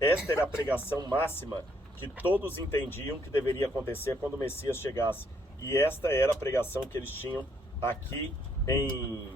Esta era a pregação máxima que todos entendiam que deveria acontecer quando o Messias chegasse. E esta era a pregação que eles tinham aqui em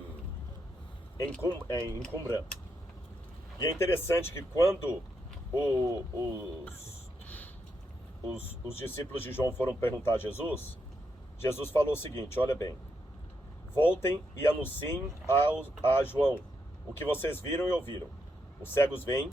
Qumran. E é interessante que quando os discípulos de João foram perguntar a Jesus, Jesus falou o seguinte: olha bem, voltem e anunciem a João o que vocês viram e ouviram. Os cegos vêm,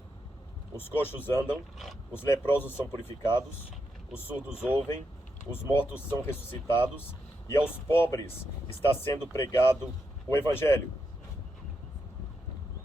os coxos andam, os leprosos são purificados, os surdos ouvem, os mortos são ressuscitados, e aos pobres está sendo pregado o Evangelho.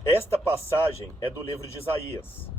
Esta passagem é do livro de Isaías.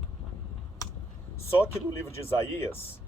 Só que no livro de Isaías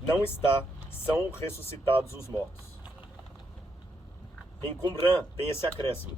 não está, são ressuscitados os mortos. Em Qumran tem esse acréscimo.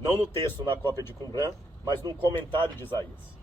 Não no texto, na cópia de Qumran, mas num comentário de Isaías.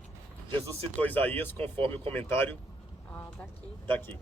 Jesus citou Isaías conforme o comentário daqui.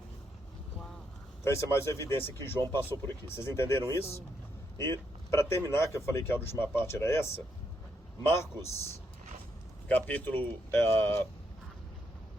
Uau. Então essa é mais uma evidência que João passou por aqui. Vocês entenderam isso? E para terminar, que eu falei que a última parte era essa, Marcos, capítulo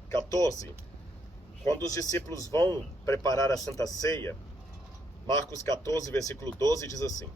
14, quando os discípulos vão preparar a Santa Ceia, Marcos 14, versículo 12, diz assim: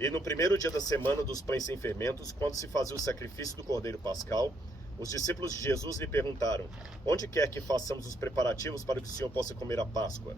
e no primeiro dia da semana dos pães sem fermentos, quando se fazia o sacrifício do Cordeiro Pascal, os discípulos de Jesus lhe perguntaram: onde quer que façamos os preparativos para que o Senhor possa comer a Páscoa?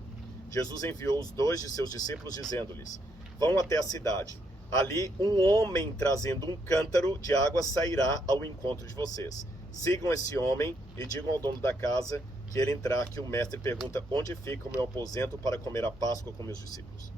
Jesus enviou os 2 de seus discípulos, dizendo-lhes: vão até a cidade. Ali um homem trazendo um cântaro de água sairá ao encontro de vocês. Sigam esse homem e digam ao dono da casa que ele entrar, que o mestre pergunta: onde fica o meu aposento para comer a Páscoa com meus discípulos?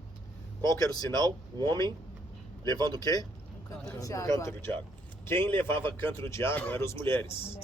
Qual que era o sinal? O homem levando o quê? Um cântaro de Um água. cântaro de água. Quem levava cântaro de água eram as mulheres.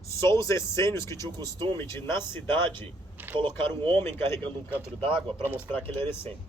Só os essênios que tinham o costume de, na cidade, colocar um homem carregando um cântaro d'água para mostrar que ele era essênio.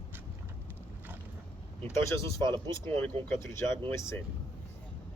Então Jesus fala: busca um homem com um cântaro de água, um essênio.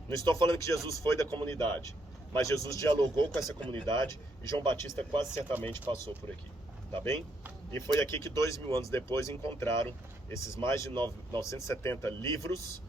Não estou falando que Jesus foi da comunidade, mas Jesus dialogou com essa comunidade e João Batista quase certamente passou por aqui. Tá bem? E foi aqui que 2000 anos depois encontraram esses mais de 970 livros,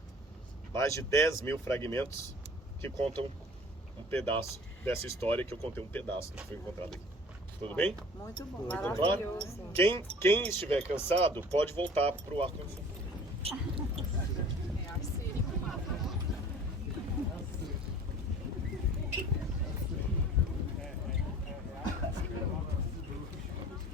mais de 10 mil fragmentos que contam um pedaço dessa história, que eu contei um pedaço do que foi encontrado aqui. Tudo bem? Muito bom, Ficou claro? maravilhoso. Quem estiver cansado pode voltar para o ar-condicionado.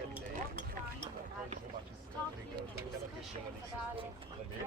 Galileia, onde João Batista está pregando naquela região ali que vocês foram comer,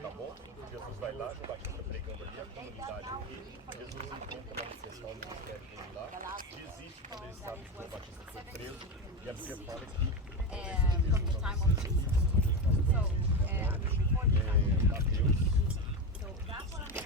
tá bom? Jesus vai lá, João Batista pregando ali, a comunidade aqui, Jesus intenta manifestar o ministério dele lá, desiste quando ele sabe que João Batista foi preso, e a Bíblia fala que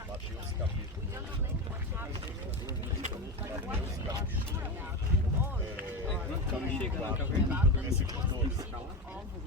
Mateus capítulo versículo 12.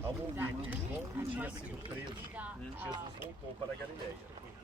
Ao ouvir que João tinha sido preso, Jesus voltou para a Galileia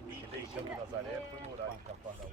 e, deixando Nazaré, foi morar em Cafarnaum.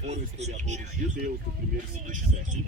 Foram historiadores judeus do primeiro e segundo século.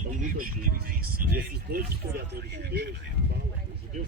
Então, muitas vezes, e esses dois historiadores judeus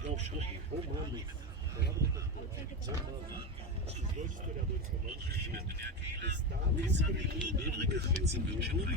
falam, romanos, esses dois historiadores romanos diziam que estava escrito no livro deste mundo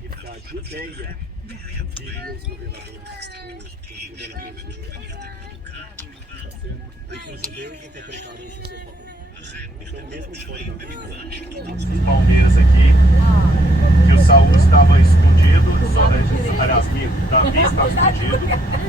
e da Judeia viriam os governadores de Está certo? E que os judeus interpretaram isso a seu favor. Então, mesmo fora da Bíblia, os Palmeiras aqui, que o Saul estava escondido, aliás, Davi estava escondido,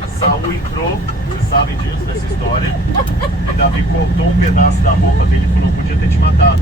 Saul entrou, vocês sabem disso, dessa história, e Davi cortou um pedaço da roupa dele e falou, podia ter te matado.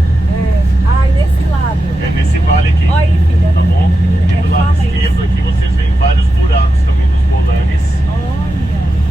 Nesse lado. É nesse vale aqui. Olha aí, filha. Tá bom? E do lado esquerdo aqui vocês veem vários buracos também dos bolanes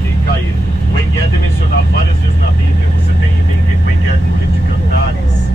que caíram. O Engedi é mencionado várias vezes na Bíblia. Você tem o Engedi no livro de Cantares,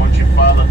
onde fala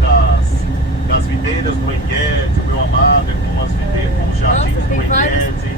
das videiras do Engedi, o meu amado é como as videiras, como os jardins do Engedi.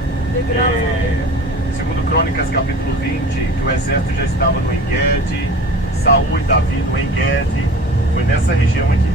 Segundo Crônicas capítulo 20, que o exército já estava no Engedi, Saul e Davi no Engedi. Foi nessa região aqui.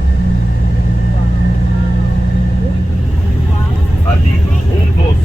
Ali, um dos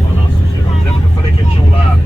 palácios de Herodes. Lembra que eu falei que eles tinham lá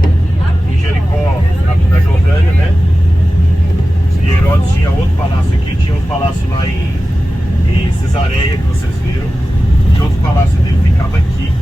em Jericó, na Jordânia, né? E Herodes tinha outro palácio aqui, tinha outro palácio lá em Cesareia, que vocês viram. E outro palácio dele ficava aqui.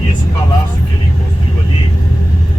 E esse palácio que ele construiu ali,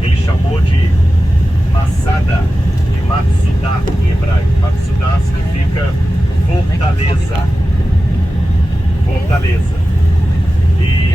ele chamou de Masada e Matsudá em hebraico. Matsudá significa fortaleza. Fortaleza. E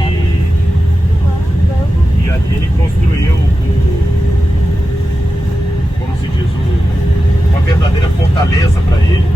ali ele construiu como se diz, uma verdadeira fortaleza para ele,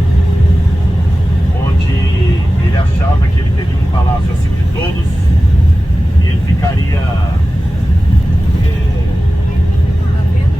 onde ele achava que ele teria um palácio acima de todos e ele ficaria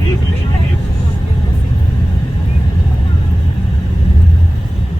livre de inimigos.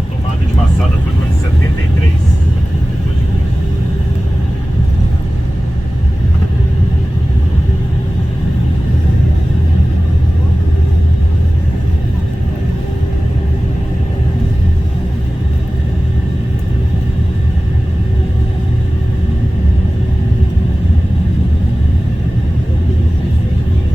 A tomada de Massada foi no ano de 73 depois de Cristo.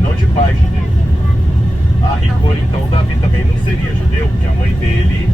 Não de pai judeu. A rigor, então, Davi também não seria judeu, porque a mãe dele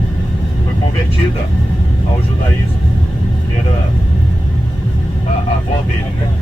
foi convertida ao judaísmo, que era a avó dele, né?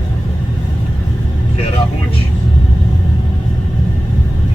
Que era a Ruth.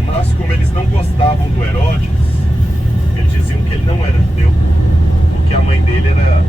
Mas como eles não gostavam do Herodes, eles diziam que ele não era judeu, porque a mãe dele era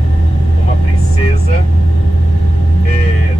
uma princesa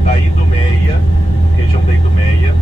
da Idumeia, região da Idumeia,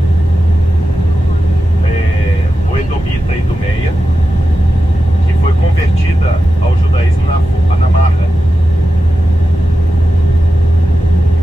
o Edomita Idumeia, que foi convertida ao judaísmo na Marra.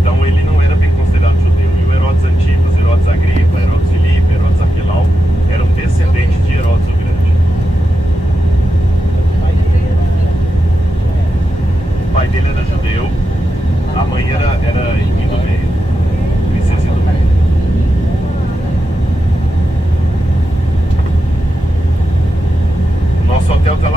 Então ele não era bem considerado judeu. E o Herodes Antipas, Herodes Agripa, Herodes Filipe, Herodes Arquelau eram descendentes de Herodes o Grande. O pai dele era judeu, a mãe era Idumeia.